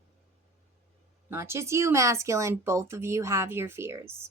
Not just you, masculine. Both of you have your fears.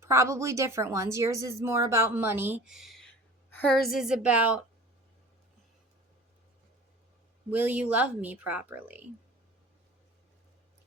Probably different ones. Yours is more about money. Hers is about, will you love me properly?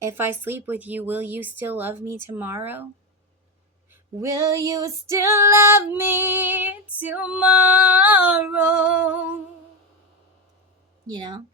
If I sleep with you, will you still love me tomorrow? Will you still love me tomorrow? You know,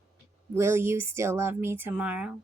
will you still love me tomorrow?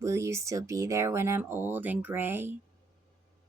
Will you still be there when I'm old and gray?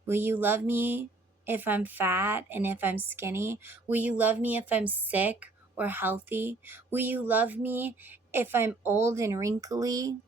Will you love me if I'm fat and if I'm skinny? Will you love me if I'm sick or healthy? Will you love me if I'm old and wrinkly?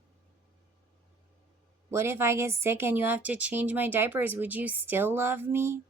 What if I get sick and you have to change my diapers? Would you still love me?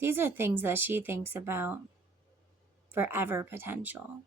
These are things that she thinks about. Forever potential.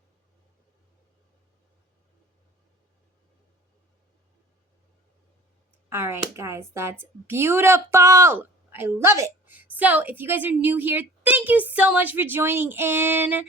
All right, guys, that's beautiful. I love it. So if you guys are new here, thank you so much for joining in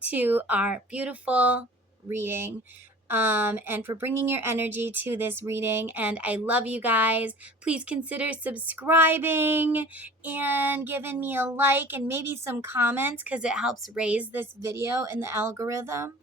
to our beautiful reading. And for bringing your energy to this reading. And I love you guys. Please consider subscribing and giving me a like and maybe some comments because it helps raise this video in the algorithm.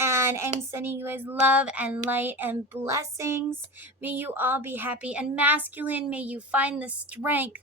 And I'm sending you guys love and light and blessings. May you all be happy and masculine. May you find the strength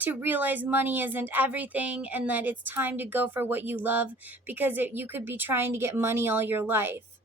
to realize money isn't everything and that it's time to go for what you love because you could be trying to get money all your life.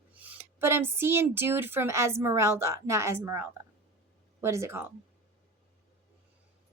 But I'm seeing dude from Esmeralda. Not Esmeralda. What is it called?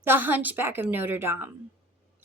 The Hunchback of Notre Dame.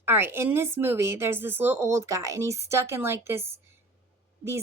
All right, in this movie, there's this little old guy, and he's stuck in like these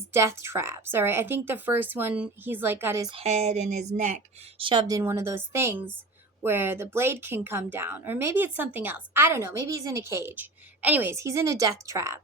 death traps. All right, I think the first one, he's like got his head and his neck shoved in one of those things where the blade can come down. Or maybe it's something else. I don't know. Maybe he's in a cage. Anyways, he's in a death trap.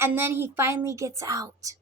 And then he finally gets out.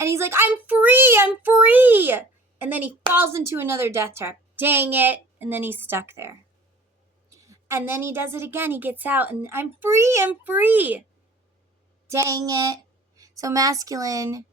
And he's like, I'm free, I'm free. And then he falls into another death trap. Dang it. And then he's stuck there. And then he does it again. He gets out and I'm free, I'm free. Dang it. So masculine,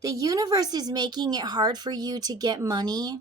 the universe is making it hard for you to get money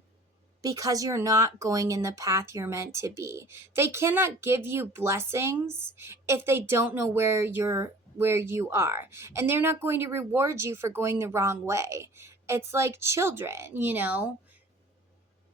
because you're not going in the path you're meant to be. They cannot give you blessings if they don't know where you are. And they're not going to reward you for going the wrong way. It's like children, you know.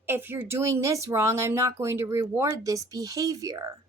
If you're doing this wrong, I'm not going to reward this behavior.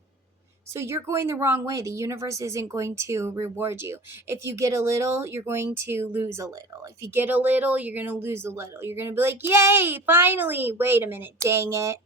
So you're going the wrong way. The universe isn't going to reward you. If you get a little, you're going to lose a little. If you get a little, you're going to lose a little. You're going to be like, yay, finally. Wait a minute, dang it.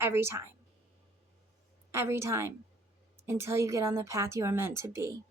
Every time. Every time. until you get on the path you are meant to be.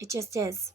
It just is.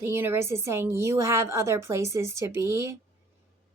The universe is saying you have other places to be,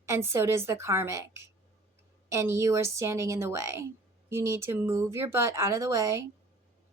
and so does the karmic. And you are standing in the way. You need to move your butt out of the way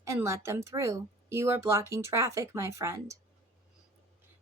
and let them through. You are blocking traffic, my friend.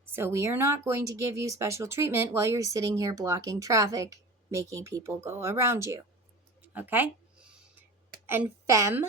So we are not going to give you special treatment while you're sitting here blocking traffic, making people go around you. Okay? And femme,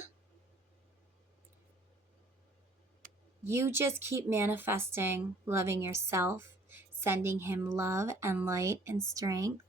you just keep manifesting loving yourself, sending him love and light and strength,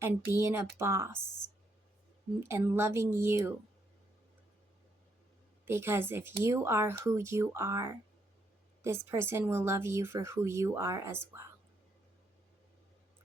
and being a boss and loving you. Because if you are who you are, this person will love you for who you are as well.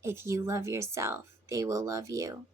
If you love yourself, they will love you.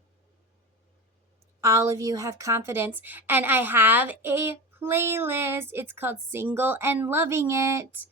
All of you have confidence. And I have a playlist. It's called Single and Loving It.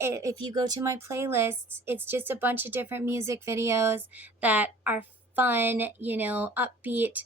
If you go to my playlist, it's just a bunch of different music videos that are fun, upbeat.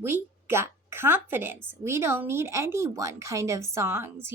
We got confidence. We don't need any one kind of songs,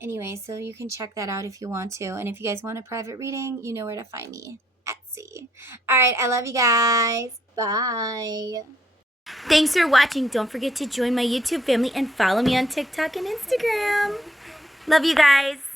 Anyway, so you can check that out if you want to. And if you guys want a private reading, you know where to find me. Etsy. All right, I love you guys. Bye. Thanks for watching. Don't forget to join my YouTube family and follow me on TikTok and Instagram. Love you guys.